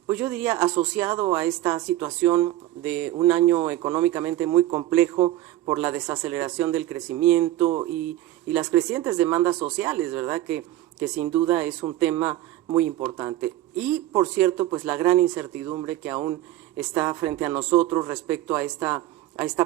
pues yo diría, asociado a esta situación de un año económicamente muy complejo por la desaceleración del crecimiento y las crecientes demandas sociales, ¿verdad?, que sin duda es un tema muy importante. Y, por cierto, pues la gran incertidumbre que aún está frente a nosotros respecto a esta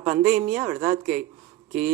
pandemia, ¿verdad?, que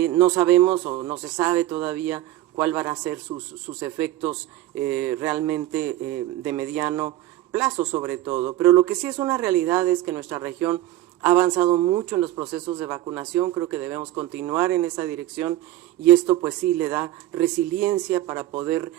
no sabemos o no se sabe todavía cuál van a ser sus efectos realmente de mediano plazo, sobre todo. Pero lo que sí es una realidad es que nuestra región ha avanzado mucho en los procesos de vacunación, creo que debemos continuar en esa dirección y esto pues sí le da resiliencia para poder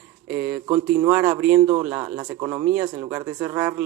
continuar abriendo las economías en lugar de cerrar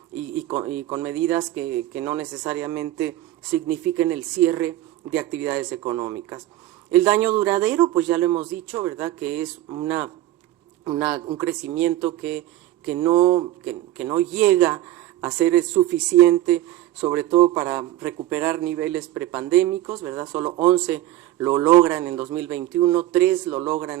y con medidas que no necesariamente signifiquen el cierre de actividades económicas. El daño duradero, pues ya lo hemos dicho, ¿verdad?, que es un crecimiento que no llega a ser suficiente, sobre todo para recuperar niveles prepandémicos, ¿verdad? Solo 11 lo logran en 2021, 3 lo logran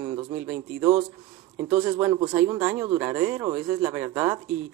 en 2022. Entonces, bueno, pues hay un daño duradero, esa es la verdad, y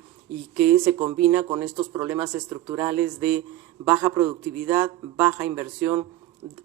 que se combina con estos problemas estructurales de baja productividad, baja inversión,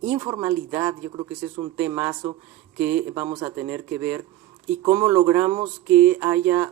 informalidad. Yo creo que ese es un temazo que vamos a tener que ver y cómo logramos que haya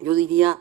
yo diría,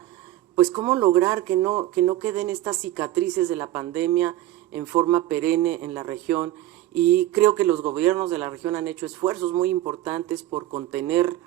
pues cómo lograr que no queden estas cicatrices de la pandemia en forma perenne en la región. Y creo que los gobiernos de la región han hecho esfuerzos muy importantes por contener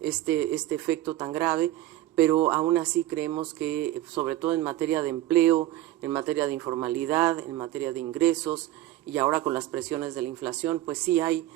este efecto tan grave, pero aún así creemos que, sobre todo en materia de empleo, en materia de informalidad, en materia de ingresos y ahora con las presiones de la inflación, pues sí hay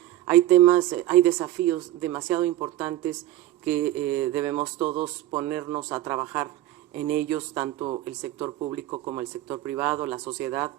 temas, hay desafíos demasiado importantes que debemos todos ponernos a trabajar en ellos, tanto el sector público como el sector privado, la sociedad,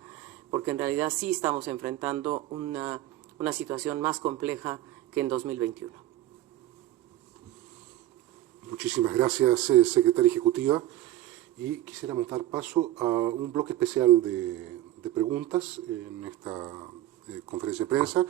porque en realidad sí estamos enfrentando una situación más compleja que en 2021. Muchísimas gracias, secretaria ejecutiva. Y quisiéramos dar paso a un bloque especial de preguntas en esta conferencia de prensa,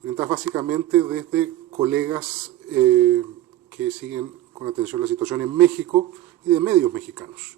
orientadas básicamente desde colegas que siguen con atención la situación en México y de medios mexicanos.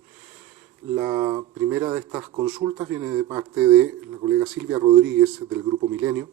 La primera de estas consultas viene de parte de la colega Silvia Rodríguez del Grupo Milenio,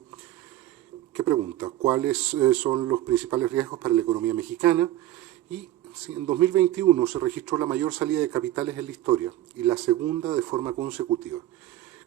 que pregunta cuáles son los principales riesgos para la economía mexicana y si en 2021 se registró la mayor salida de capitales en la historia y la segunda de forma consecutiva.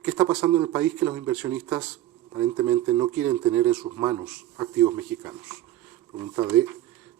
¿Qué está pasando en el país que los inversionistas aparentemente no quieren tener en sus manos activos mexicanos? Pregunta de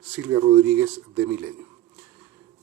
Silvia Rodríguez de Milenio.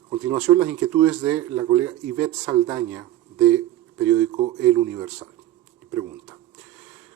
A continuación, las inquietudes de la colega Ivette Saldaña de periódico El Universal. Pregunta: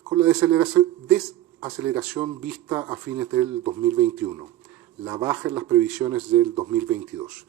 con la desaceleración vista a fines del 2021, la baja en las previsiones del 2022,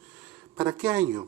¿para qué año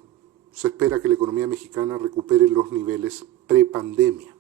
se espera que la economía mexicana recupere los niveles prepandemia?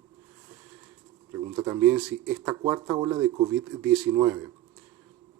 Pregunta también si esta cuarta ola de COVID-19,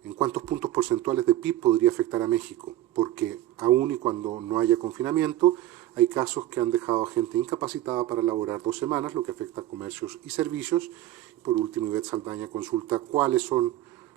¿en cuántos puntos porcentuales de PIB podría afectar a México? Porque aún y cuando no haya confinamiento, hay casos que han dejado a gente incapacitada para laborar 2 semanas, lo que afecta a comercios y servicios. Por último, Ivette Saldaña consulta cuáles son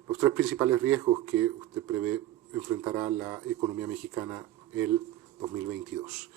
los 3 principales riesgos que usted prevé enfrentará la economía mexicana el 2022.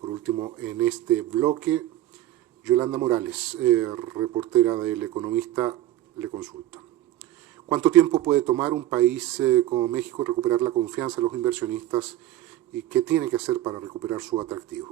Por último, en este bloque, Yolanda Morales, reportera del Economista, le consulta: ¿cuánto tiempo puede tomar un país como México recuperar la confianza de los inversionistas y qué tiene que hacer para recuperar su atractivo?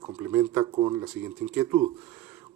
Complementa con la siguiente inquietud: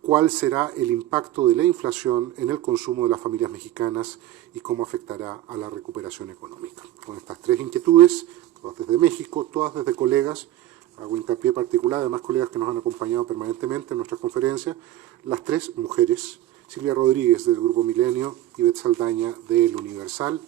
¿cuál será el impacto de la inflación en el consumo de las familias mexicanas y cómo afectará a la recuperación económica? Con estas 3 inquietudes, todas desde México, todas desde colegas, hago hincapié particular, además colegas que nos han acompañado permanentemente en nuestras conferencias, las 3 mujeres: Silvia Rodríguez del Grupo Milenio, Ivette Saldaña del Universal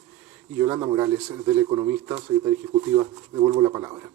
y Yolanda Morales del Economista, secretaria ejecutiva. Devuelvo la palabra.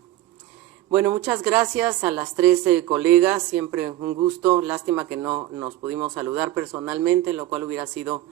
Bueno, muchas gracias a las tres colegas, siempre un gusto. Lástima que no nos pudimos saludar personalmente, lo cual hubiera sido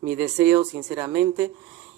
mi deseo, sinceramente.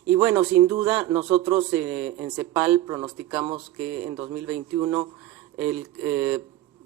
Y bueno, sin duda, nosotros en CEPAL pronosticamos que en 2021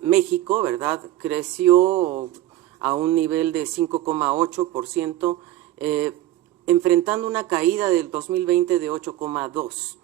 México, ¿verdad?, creció a un nivel de 5,8%, enfrentando una caída del 2020 de 8,2%.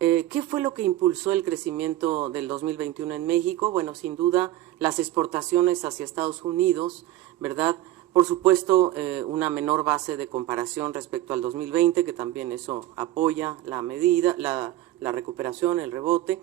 ¿Qué fue lo que impulsó el crecimiento del 2021 en México? Bueno, sin duda, las exportaciones hacia Estados Unidos, ¿verdad? Por supuesto, una menor base de comparación respecto al 2020, que también eso apoya la medida, la recuperación, el rebote,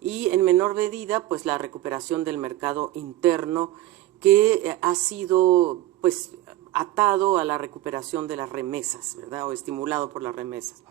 y en menor medida, pues la recuperación del mercado interno, que ha sido, pues, atado a la recuperación de las remesas, ¿verdad?, o estimulado por las remesas.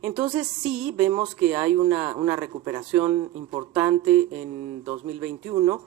Entonces, sí, vemos que hay una recuperación importante en 2021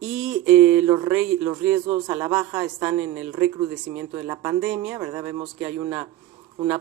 y los riesgos a la baja están en el recrudecimiento de la pandemia, ¿verdad? Vemos que hay una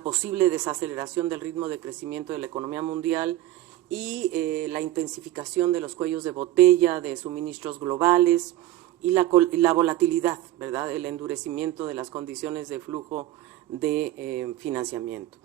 posible desaceleración del ritmo de crecimiento de la economía mundial y la intensificación de los cuellos de botella, de suministros globales y la volatilidad, ¿verdad?, el endurecimiento de las condiciones de flujo de financiamiento.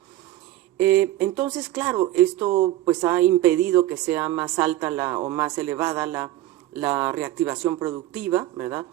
Entonces, claro, esto pues ha impedido que sea más alta o más elevada la reactivación productiva, ¿verdad?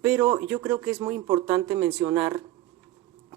Pero yo creo que es muy importante mencionar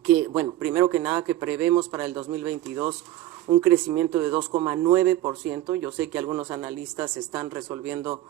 que, bueno, primero que nada, que prevemos para el 2022 un crecimiento de 2,9%. Yo sé que algunos analistas están resolviendo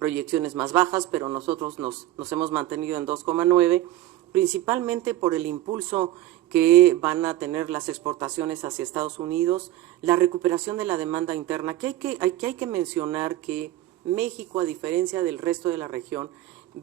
proyecciones más bajas, pero nosotros nos hemos mantenido en 2,9%, principalmente por el impulso que van a tener las exportaciones hacia Estados Unidos, la recuperación de la demanda interna, que hay que mencionar que México, a diferencia del resto de la región,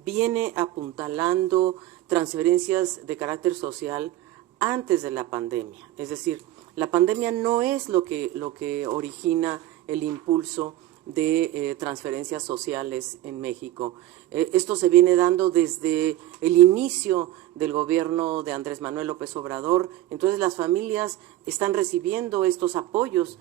viene apuntalando transferencias de carácter social antes de la pandemia. Es decir, la pandemia no es lo que origina el impulso de transferencias sociales en México. Esto se viene dando desde el inicio del gobierno de Andrés Manuel López Obrador. Entonces, las familias están recibiendo estos apoyos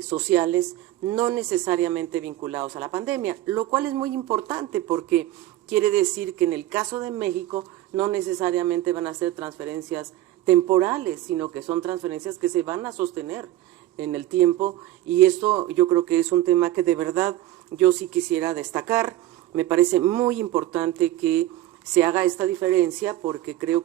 sociales no necesariamente vinculados a la pandemia, lo cual es muy importante porque quiere decir que en el caso de México no necesariamente van a ser transferencias temporales, sino que son transferencias que se van a sostener en el tiempo, y esto yo creo que es un tema que de verdad yo sí quisiera destacar. Me parece muy importante que se haga esta diferencia porque creo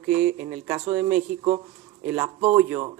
que en el caso de México el apoyo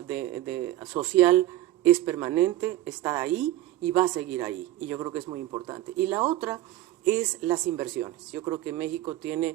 social es permanente, está ahí y va a seguir ahí, y yo creo que es muy importante. Y la otra es las inversiones. Yo creo que México tiene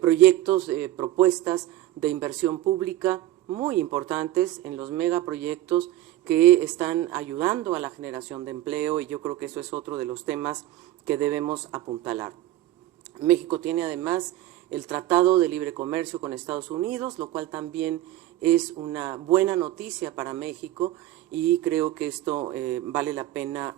proyectos, propuestas de inversión pública muy importantes en los megaproyectos que están ayudando a la generación de empleo, y yo creo que eso es otro de los temas que debemos apuntalar. México tiene además el Tratado de Libre Comercio con Estados Unidos, lo cual también es una buena noticia para México, y creo que esto vale la pena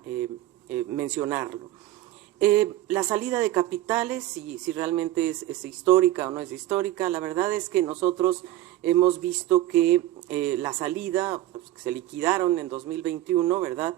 mencionarlo. La salida de capitales, si realmente es histórica o no es histórica, la verdad es que nosotros hemos visto que la salida, pues, se liquidaron en 2021, ¿verdad?,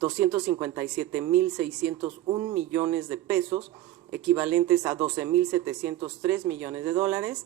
257,601 millones de pesos, equivalentes a 12,703 millones de dólares,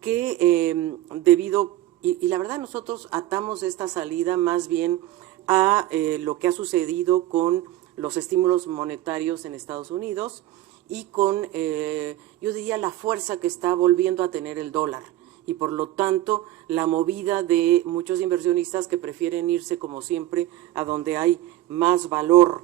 que y la verdad nosotros atamos esta salida más bien a lo que ha sucedido con los estímulos monetarios en Estados Unidos y con, yo diría, la fuerza que está volviendo a tener el dólar, y por lo tanto la movida de muchos inversionistas que prefieren irse, como siempre, a donde hay más valor,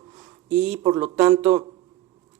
y por lo tanto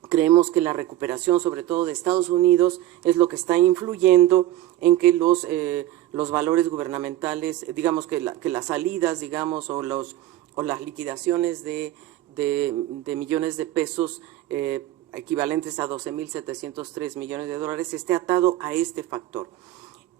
creemos que la recuperación, sobre todo de Estados Unidos, es lo que está influyendo en que los valores gubernamentales, digamos que las salidas, digamos, o las liquidaciones de millones de pesos equivalentes a 12,703 millones de dólares, esté atado a este factor.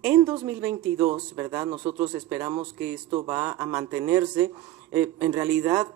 En 2022, ¿verdad?, nosotros esperamos que esto va a mantenerse. En realidad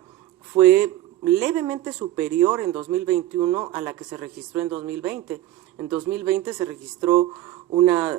fue levemente superior en 2021 a la que se registró en 2020. En 2020 se registró una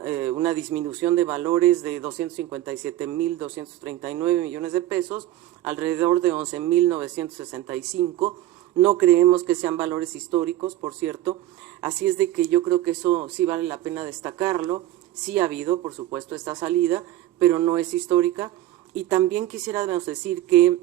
disminución de valores de 257,239 millones de pesos, alrededor de 11,965, No creemos que sean valores históricos, por cierto, así es de que yo creo que eso sí vale la pena destacarlo. Sí ha habido, por supuesto, esta salida, pero no es histórica. Y también quisiéramos decir que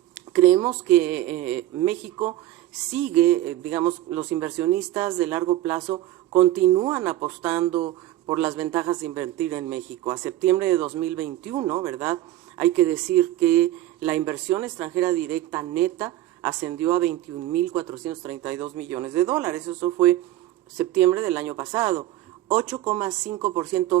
creemos que México sigue, digamos, los inversionistas de largo plazo continúan apostando por las ventajas de invertir en México. A septiembre de 2021, ¿verdad?, hay que decir que la inversión extranjera directa neta ascendió a 21.432 millones de dólares. Eso fue septiembre del año pasado, 8,5%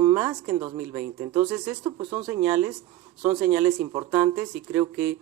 más que en 2020. Entonces, esto pues son señales importantes y creo que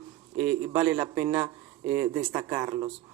vale la pena destacarlos.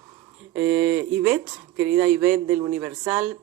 Ivette, querida Ivette del Universal,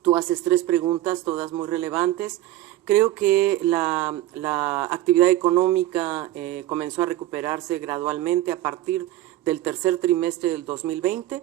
tú haces 3 preguntas, todas muy relevantes. Creo que la actividad económica comenzó a recuperarse gradualmente a partir del tercer trimestre del 2020.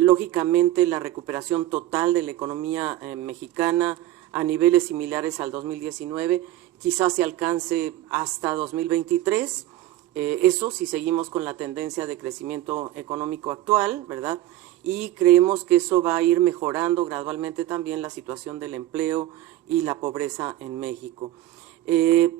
Lógicamente, la recuperación total de la economía mexicana a niveles similares al 2019 quizás se alcance hasta 2023. Eso si seguimos con la tendencia de crecimiento económico actual, ¿verdad? Y creemos que eso va a ir mejorando gradualmente también la situación del empleo y la pobreza en México.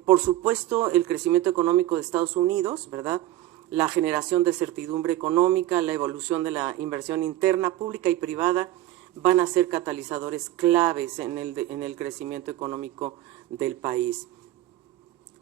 Por supuesto, el crecimiento económico de Estados Unidos, ¿verdad?, la generación de certidumbre económica, la evolución de la inversión interna, pública y privada, van a ser catalizadores claves en el crecimiento económico del país.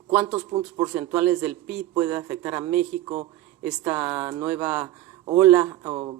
¿Cuántos puntos porcentuales del PIB puede afectar a México esta nueva ola o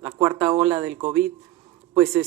la cuarta ola del COVID? Pues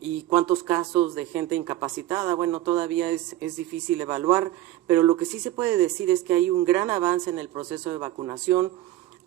y cuántos casos de gente incapacitada, bueno, todavía es difícil evaluar, pero lo que sí se puede decir es que hay un gran avance en el proceso de vacunación.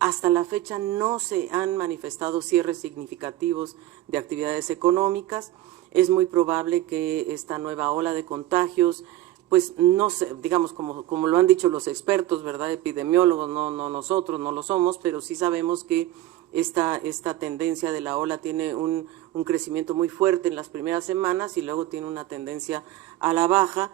Hasta la fecha no se han manifestado cierres significativos de actividades económicas. Es muy probable que esta nueva ola de contagios, pues no sé, digamos, como lo han dicho los expertos, ¿verdad?, epidemiólogos, no nosotros, no lo somos, pero sí sabemos que esta tendencia de la ola tiene un crecimiento muy fuerte en las primeras semanas y luego tiene una tendencia a la baja,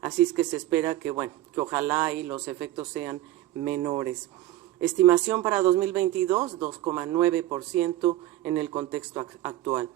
así es que se espera que, bueno, que ojalá y los efectos sean menores. Estimación para 2022, 2,9% en el contexto actual.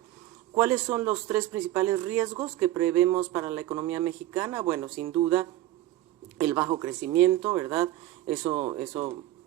¿Cuáles son los 3 principales riesgos que prevemos para la economía mexicana? Bueno, sin duda, el bajo crecimiento, ¿verdad? Eso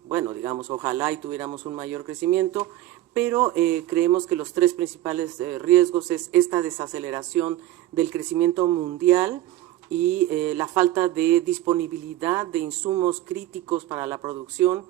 bueno, digamos, ojalá y tuviéramos un mayor crecimiento, pero creemos que los 3 principales riesgos es esta desaceleración del crecimiento mundial y la falta de disponibilidad de insumos críticos para la producción,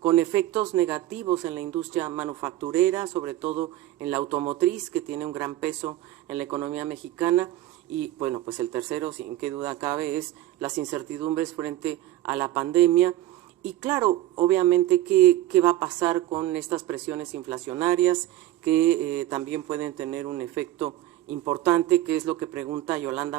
con efectos negativos en la industria manufacturera, sobre todo en la automotriz, que tiene un gran peso en la economía mexicana. Y bueno, pues el tercero, sin qué duda cabe, es las incertidumbres frente a la pandemia. Y claro, obviamente, ¿qué va a pasar con estas presiones inflacionarias que también pueden tener un efecto importante, que es lo que pregunta Yolanda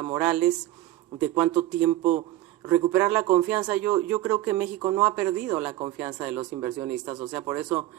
Morales, de cuánto tiempo recuperar la confianza? Yo creo que México no ha perdido la confianza de los inversionistas, o sea, por eso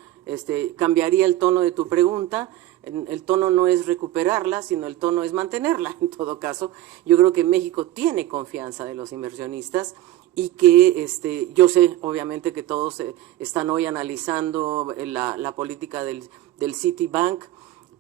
cambiaría el tono de tu pregunta. El tono no es recuperarla, sino el tono es mantenerla. En todo caso, yo creo que México tiene confianza de los inversionistas y que yo sé, obviamente, que todos están hoy analizando la política del Citibank,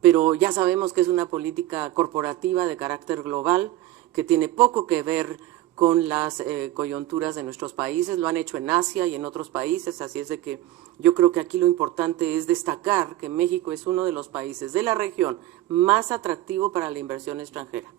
pero ya sabemos que es una política corporativa de carácter global que tiene poco que ver con las coyunturas de nuestros países. Lo han hecho en Asia y en otros países, así es de que yo creo que aquí lo importante es destacar que México es uno de los países de la región más atractivo para la inversión extranjera.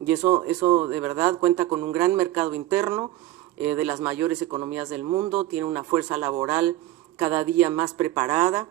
Y eso de verdad cuenta con un gran mercado interno, de las mayores economías del mundo, tiene una fuerza laboral cada día más preparada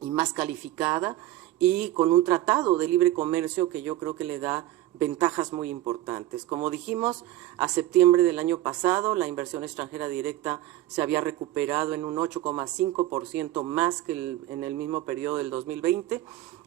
y más calificada, y con un tratado de libre comercio que yo creo que le da ventajas muy importantes. Como dijimos, a septiembre del año pasado la inversión extranjera directa se había recuperado en un 8,5% más que en el mismo periodo del 2020,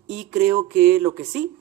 y creo que lo que sí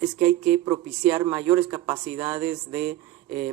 es que hay que propiciar mayores capacidades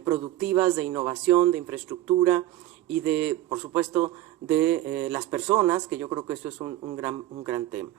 productivas, de innovación, de infraestructura y por supuesto, de las personas, que yo creo que eso es un gran tema.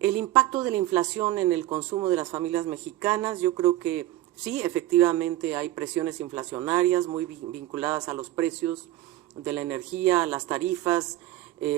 El impacto de la inflación en el consumo de las familias mexicanas, yo creo que sí, efectivamente hay presiones inflacionarias muy vinculadas a los precios de la energía, a las tarifas,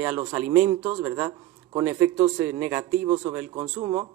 a los alimentos, ¿verdad? con efectos negativos sobre el consumo.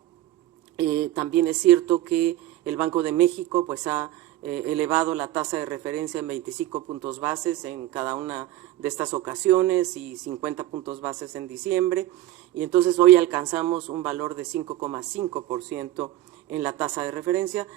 También es cierto que el Banco de México pues ha elevado la tasa de referencia en 25 puntos bases en cada una de estas ocasiones y 50 puntos bases en diciembre, y entonces hoy alcanzamos un valor de 5,5% en la tasa de referencia,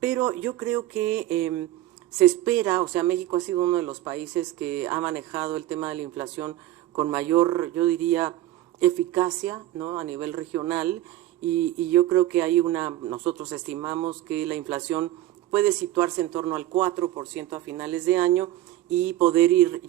pero yo creo que se espera, o sea, México ha sido uno de los países que ha manejado el tema de la inflación con mayor, yo diría, eficacia, ¿no?, a nivel regional, y yo creo que hay nosotros estimamos que la inflación puede situarse en torno al 4% a finales de año y poder ir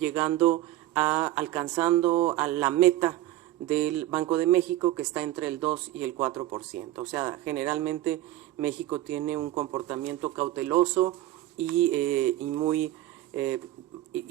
alcanzando a la meta del Banco de México, que está entre el 2 y el 4%. O sea, generalmente México tiene un comportamiento cauteloso y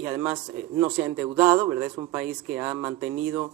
además no se ha endeudado, ¿verdad? Es un país que ha mantenido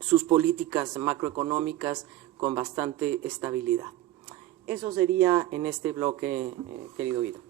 sus políticas macroeconómicas con bastante estabilidad. Eso sería en este bloque, querido Guido.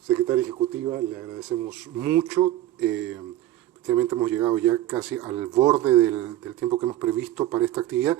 Secretaria Ejecutiva, le agradecemos mucho. Efectivamente hemos llegado ya casi al borde del tiempo que hemos previsto para esta actividad.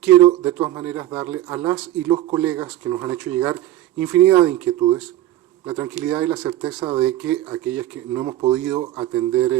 Quiero de todas maneras darle a las y los colegas que nos han hecho llegar infinidad de inquietudes la tranquilidad y la certeza de que aquellas que no hemos podido atender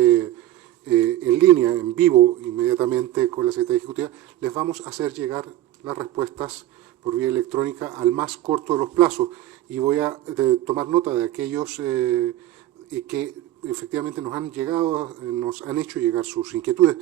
en línea, en vivo, inmediatamente con la Secretaría Ejecutiva, les vamos a hacer llegar las respuestas por vía electrónica al más corto de los plazos. Y voy a tomar nota de aquellos que efectivamente nos han hecho llegar sus inquietudes,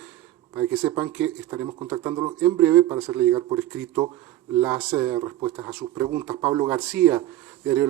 para que sepan que estaremos contactándolos en breve para hacerle llegar por escrito las respuestas a sus preguntas. Pablo García, Diario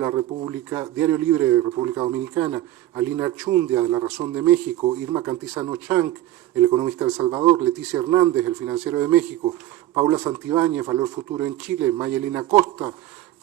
Libre de República Dominicana, Alina Archundia, de La Razón de México, Irma Cantizano Chanc, El Economista de El Salvador, Leticia Hernández, El Financiero de México, Paula Santibáñez, Valor Futuro en Chile, Mayelina Costa,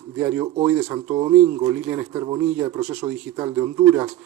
Diario Hoy de Santo Domingo, Lilian Ester Bonilla, de Proceso Digital de Honduras,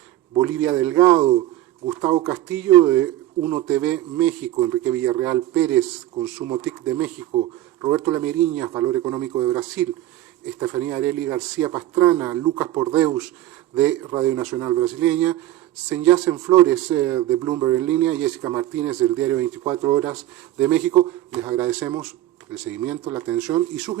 Bolivia Delgado, Gustavo Castillo de Uno TV México, Enrique Villarreal Pérez, Consumo TIC de México, Roberto Lameriñas, Valor Económico de Brasil, Estefanía Areli García Pastrana, Lucas Pordeus de Radio Nacional Brasileña, Senyacen Flores de Bloomberg en línea, Jessica Martínez del Diario 24 Horas de México. Les agradecemos el seguimiento, la atención y sus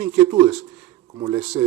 inquietudes. Como les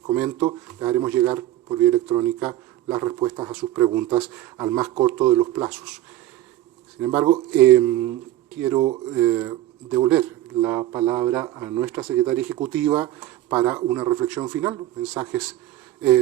comento, les haremos llegar por vía electrónica las respuestas a sus preguntas al más corto de los plazos. Sin embargo, quiero devolver la palabra a nuestra Secretaria Ejecutiva para una reflexión final, mensajes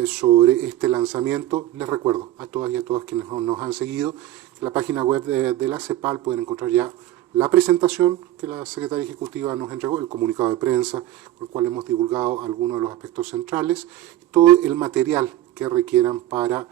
sobre este lanzamiento. Les recuerdo a todas y a todas quienes nos han seguido que en la página web de la CEPAL pueden encontrar ya la presentación que la Secretaria Ejecutiva nos entregó, el comunicado de prensa con el cual hemos divulgado algunos de los aspectos centrales, todo el material que requieran para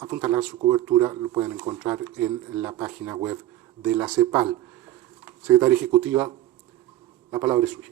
apuntalar su cobertura lo pueden encontrar en la página web de la CEPAL. Secretaria Ejecutiva, la palabra es suya.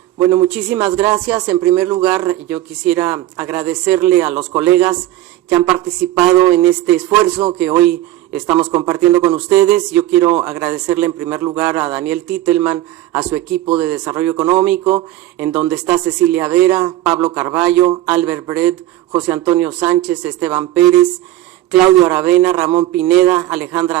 Bueno, muchísimas gracias. En primer lugar, yo quisiera agradecerle a los colegas que han participado en este esfuerzo que hoy estamos compartiendo con ustedes. Yo quiero agradecerle en primer lugar a Daniel Titelman, a su equipo de desarrollo económico, en donde está Cecilia Vera, Pablo Carballo, Albert Bred, José Antonio Sánchez, Esteban Pérez, Claudio Aravena, Ramón Pineda, Alejandra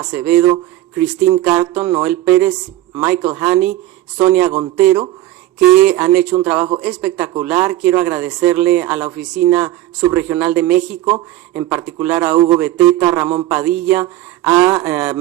Acevedo, Christine Carton, Noel Pérez, Michael Hani, Sonia Gontero, que han hecho un trabajo espectacular. Quiero agradecerle a la Oficina Subregional de México, en particular a Hugo Beteta, Ramón Padilla, a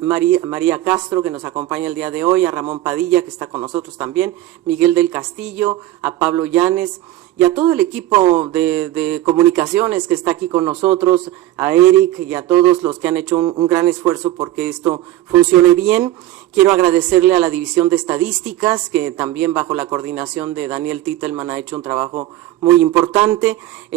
María Castro, que nos acompaña el día de hoy, a Ramón Padilla, que está con nosotros también, Miguel del Castillo, a Pablo Llanes, y a todo el equipo de comunicaciones que está aquí con nosotros, a Eric y a todos los que han hecho un gran esfuerzo porque esto funcione bien. Quiero agradecerle a la División de Estadísticas, que también bajo la coordinación de Daniel Titelman ha hecho un trabajo muy importante,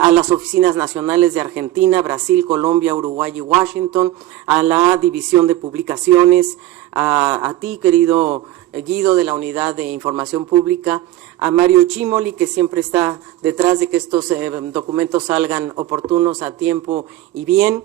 a las oficinas nacionales de Argentina, Brasil, Colombia, Uruguay y Washington, a la División de Publicaciones, a ti, querido Guido, de la Unidad de Información Pública, a Mario Chimoli, que siempre está detrás de que estos documentos salgan oportunos, a tiempo y bien.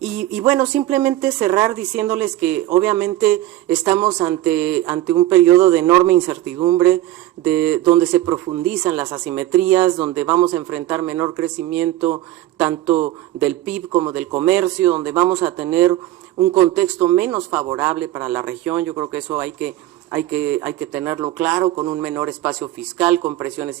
Y bueno, simplemente cerrar diciéndoles que obviamente estamos ante un periodo de enorme incertidumbre, donde se profundizan las asimetrías, donde vamos a enfrentar menor crecimiento tanto del PIB como del comercio, donde vamos a tener un contexto menos favorable para la región. Yo creo que eso hay que tenerlo claro, con un menor espacio fiscal, con presiones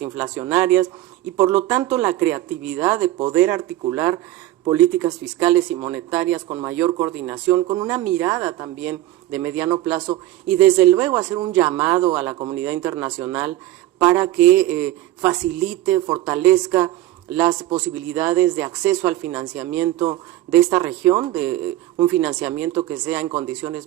inflacionarias y por lo tanto la creatividad de poder articular políticas fiscales y monetarias con mayor coordinación, con una mirada también de mediano plazo y desde luego hacer un llamado a la comunidad internacional para que facilite, fortalezca las posibilidades de acceso al financiamiento de esta región, de un financiamiento que sea en condiciones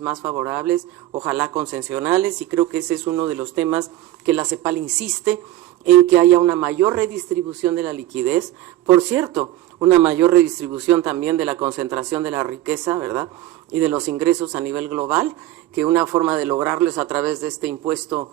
más favorables, ojalá concesionales, y creo que ese es uno de los temas que la CEPAL insiste en que haya una mayor redistribución de la liquidez. Por cierto, una mayor redistribución también de la concentración de la riqueza, ¿verdad?, y de los ingresos a nivel global, que una forma de lograrlo es a través de este impuesto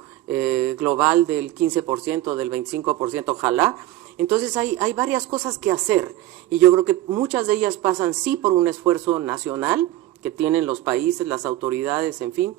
global del 15%, del 25%, ojalá. Entonces hay varias cosas que hacer y yo creo que muchas de ellas pasan sí por un esfuerzo nacional que tienen los países, las autoridades, en fin,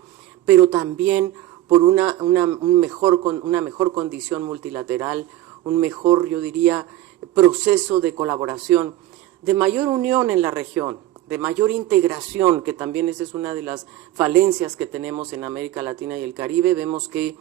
pero también por una mejor condición multilateral, un mejor, yo diría, proceso de colaboración, de mayor unión en la región, de mayor integración, que también esa es una de las falencias que tenemos en América Latina y el Caribe. Vemos que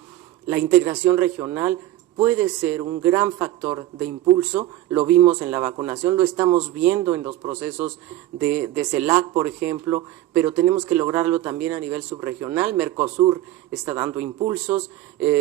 la integración regional puede ser un gran factor de impulso, lo vimos en la vacunación, lo estamos viendo en los procesos de CELAC, por ejemplo, pero tenemos que lograrlo también a nivel subregional. Mercosur está dando impulsos,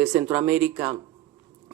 Centroamérica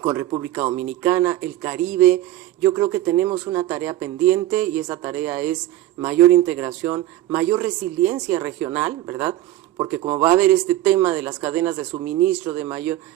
con República Dominicana, el Caribe. Yo creo que tenemos una tarea pendiente y esa tarea es mayor integración, mayor resiliencia regional, ¿verdad?, porque como va a haber este tema de las cadenas de suministro,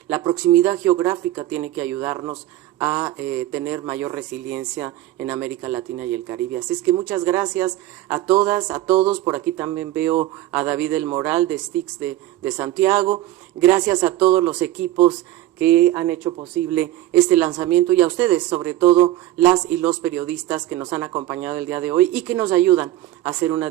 la proximidad geográfica tiene que ayudarnos a tener mayor resiliencia en América Latina y el Caribe. Así es que muchas gracias a todas, a todos. Por aquí también veo a David El Moral de STICS de Santiago. Gracias a todos los equipos que han hecho posible este lanzamiento y a ustedes, sobre todo las y los periodistas que nos han acompañado el día de hoy y que nos ayudan a hacer una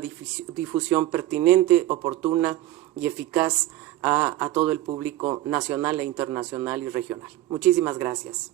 difusión pertinente, oportuna y eficaz a todo el público nacional e internacional y regional. Muchísimas gracias.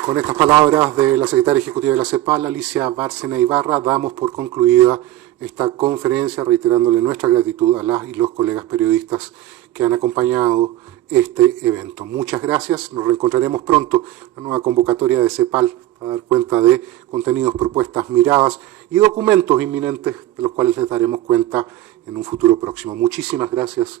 Con estas palabras de la secretaria ejecutiva de la CEPAL, Alicia Bárcena Ibarra, damos por concluida esta conferencia, reiterándole nuestra gratitud a las y los colegas periodistas que han acompañado este evento. Muchas gracias, nos reencontraremos pronto en una nueva convocatoria de CEPAL para dar cuenta de contenidos, propuestas, miradas y documentos inminentes de los cuales les daremos cuenta en un futuro próximo. Muchísimas gracias,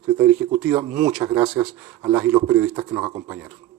secretaria ejecutiva, muchas gracias a las y los periodistas que nos acompañaron.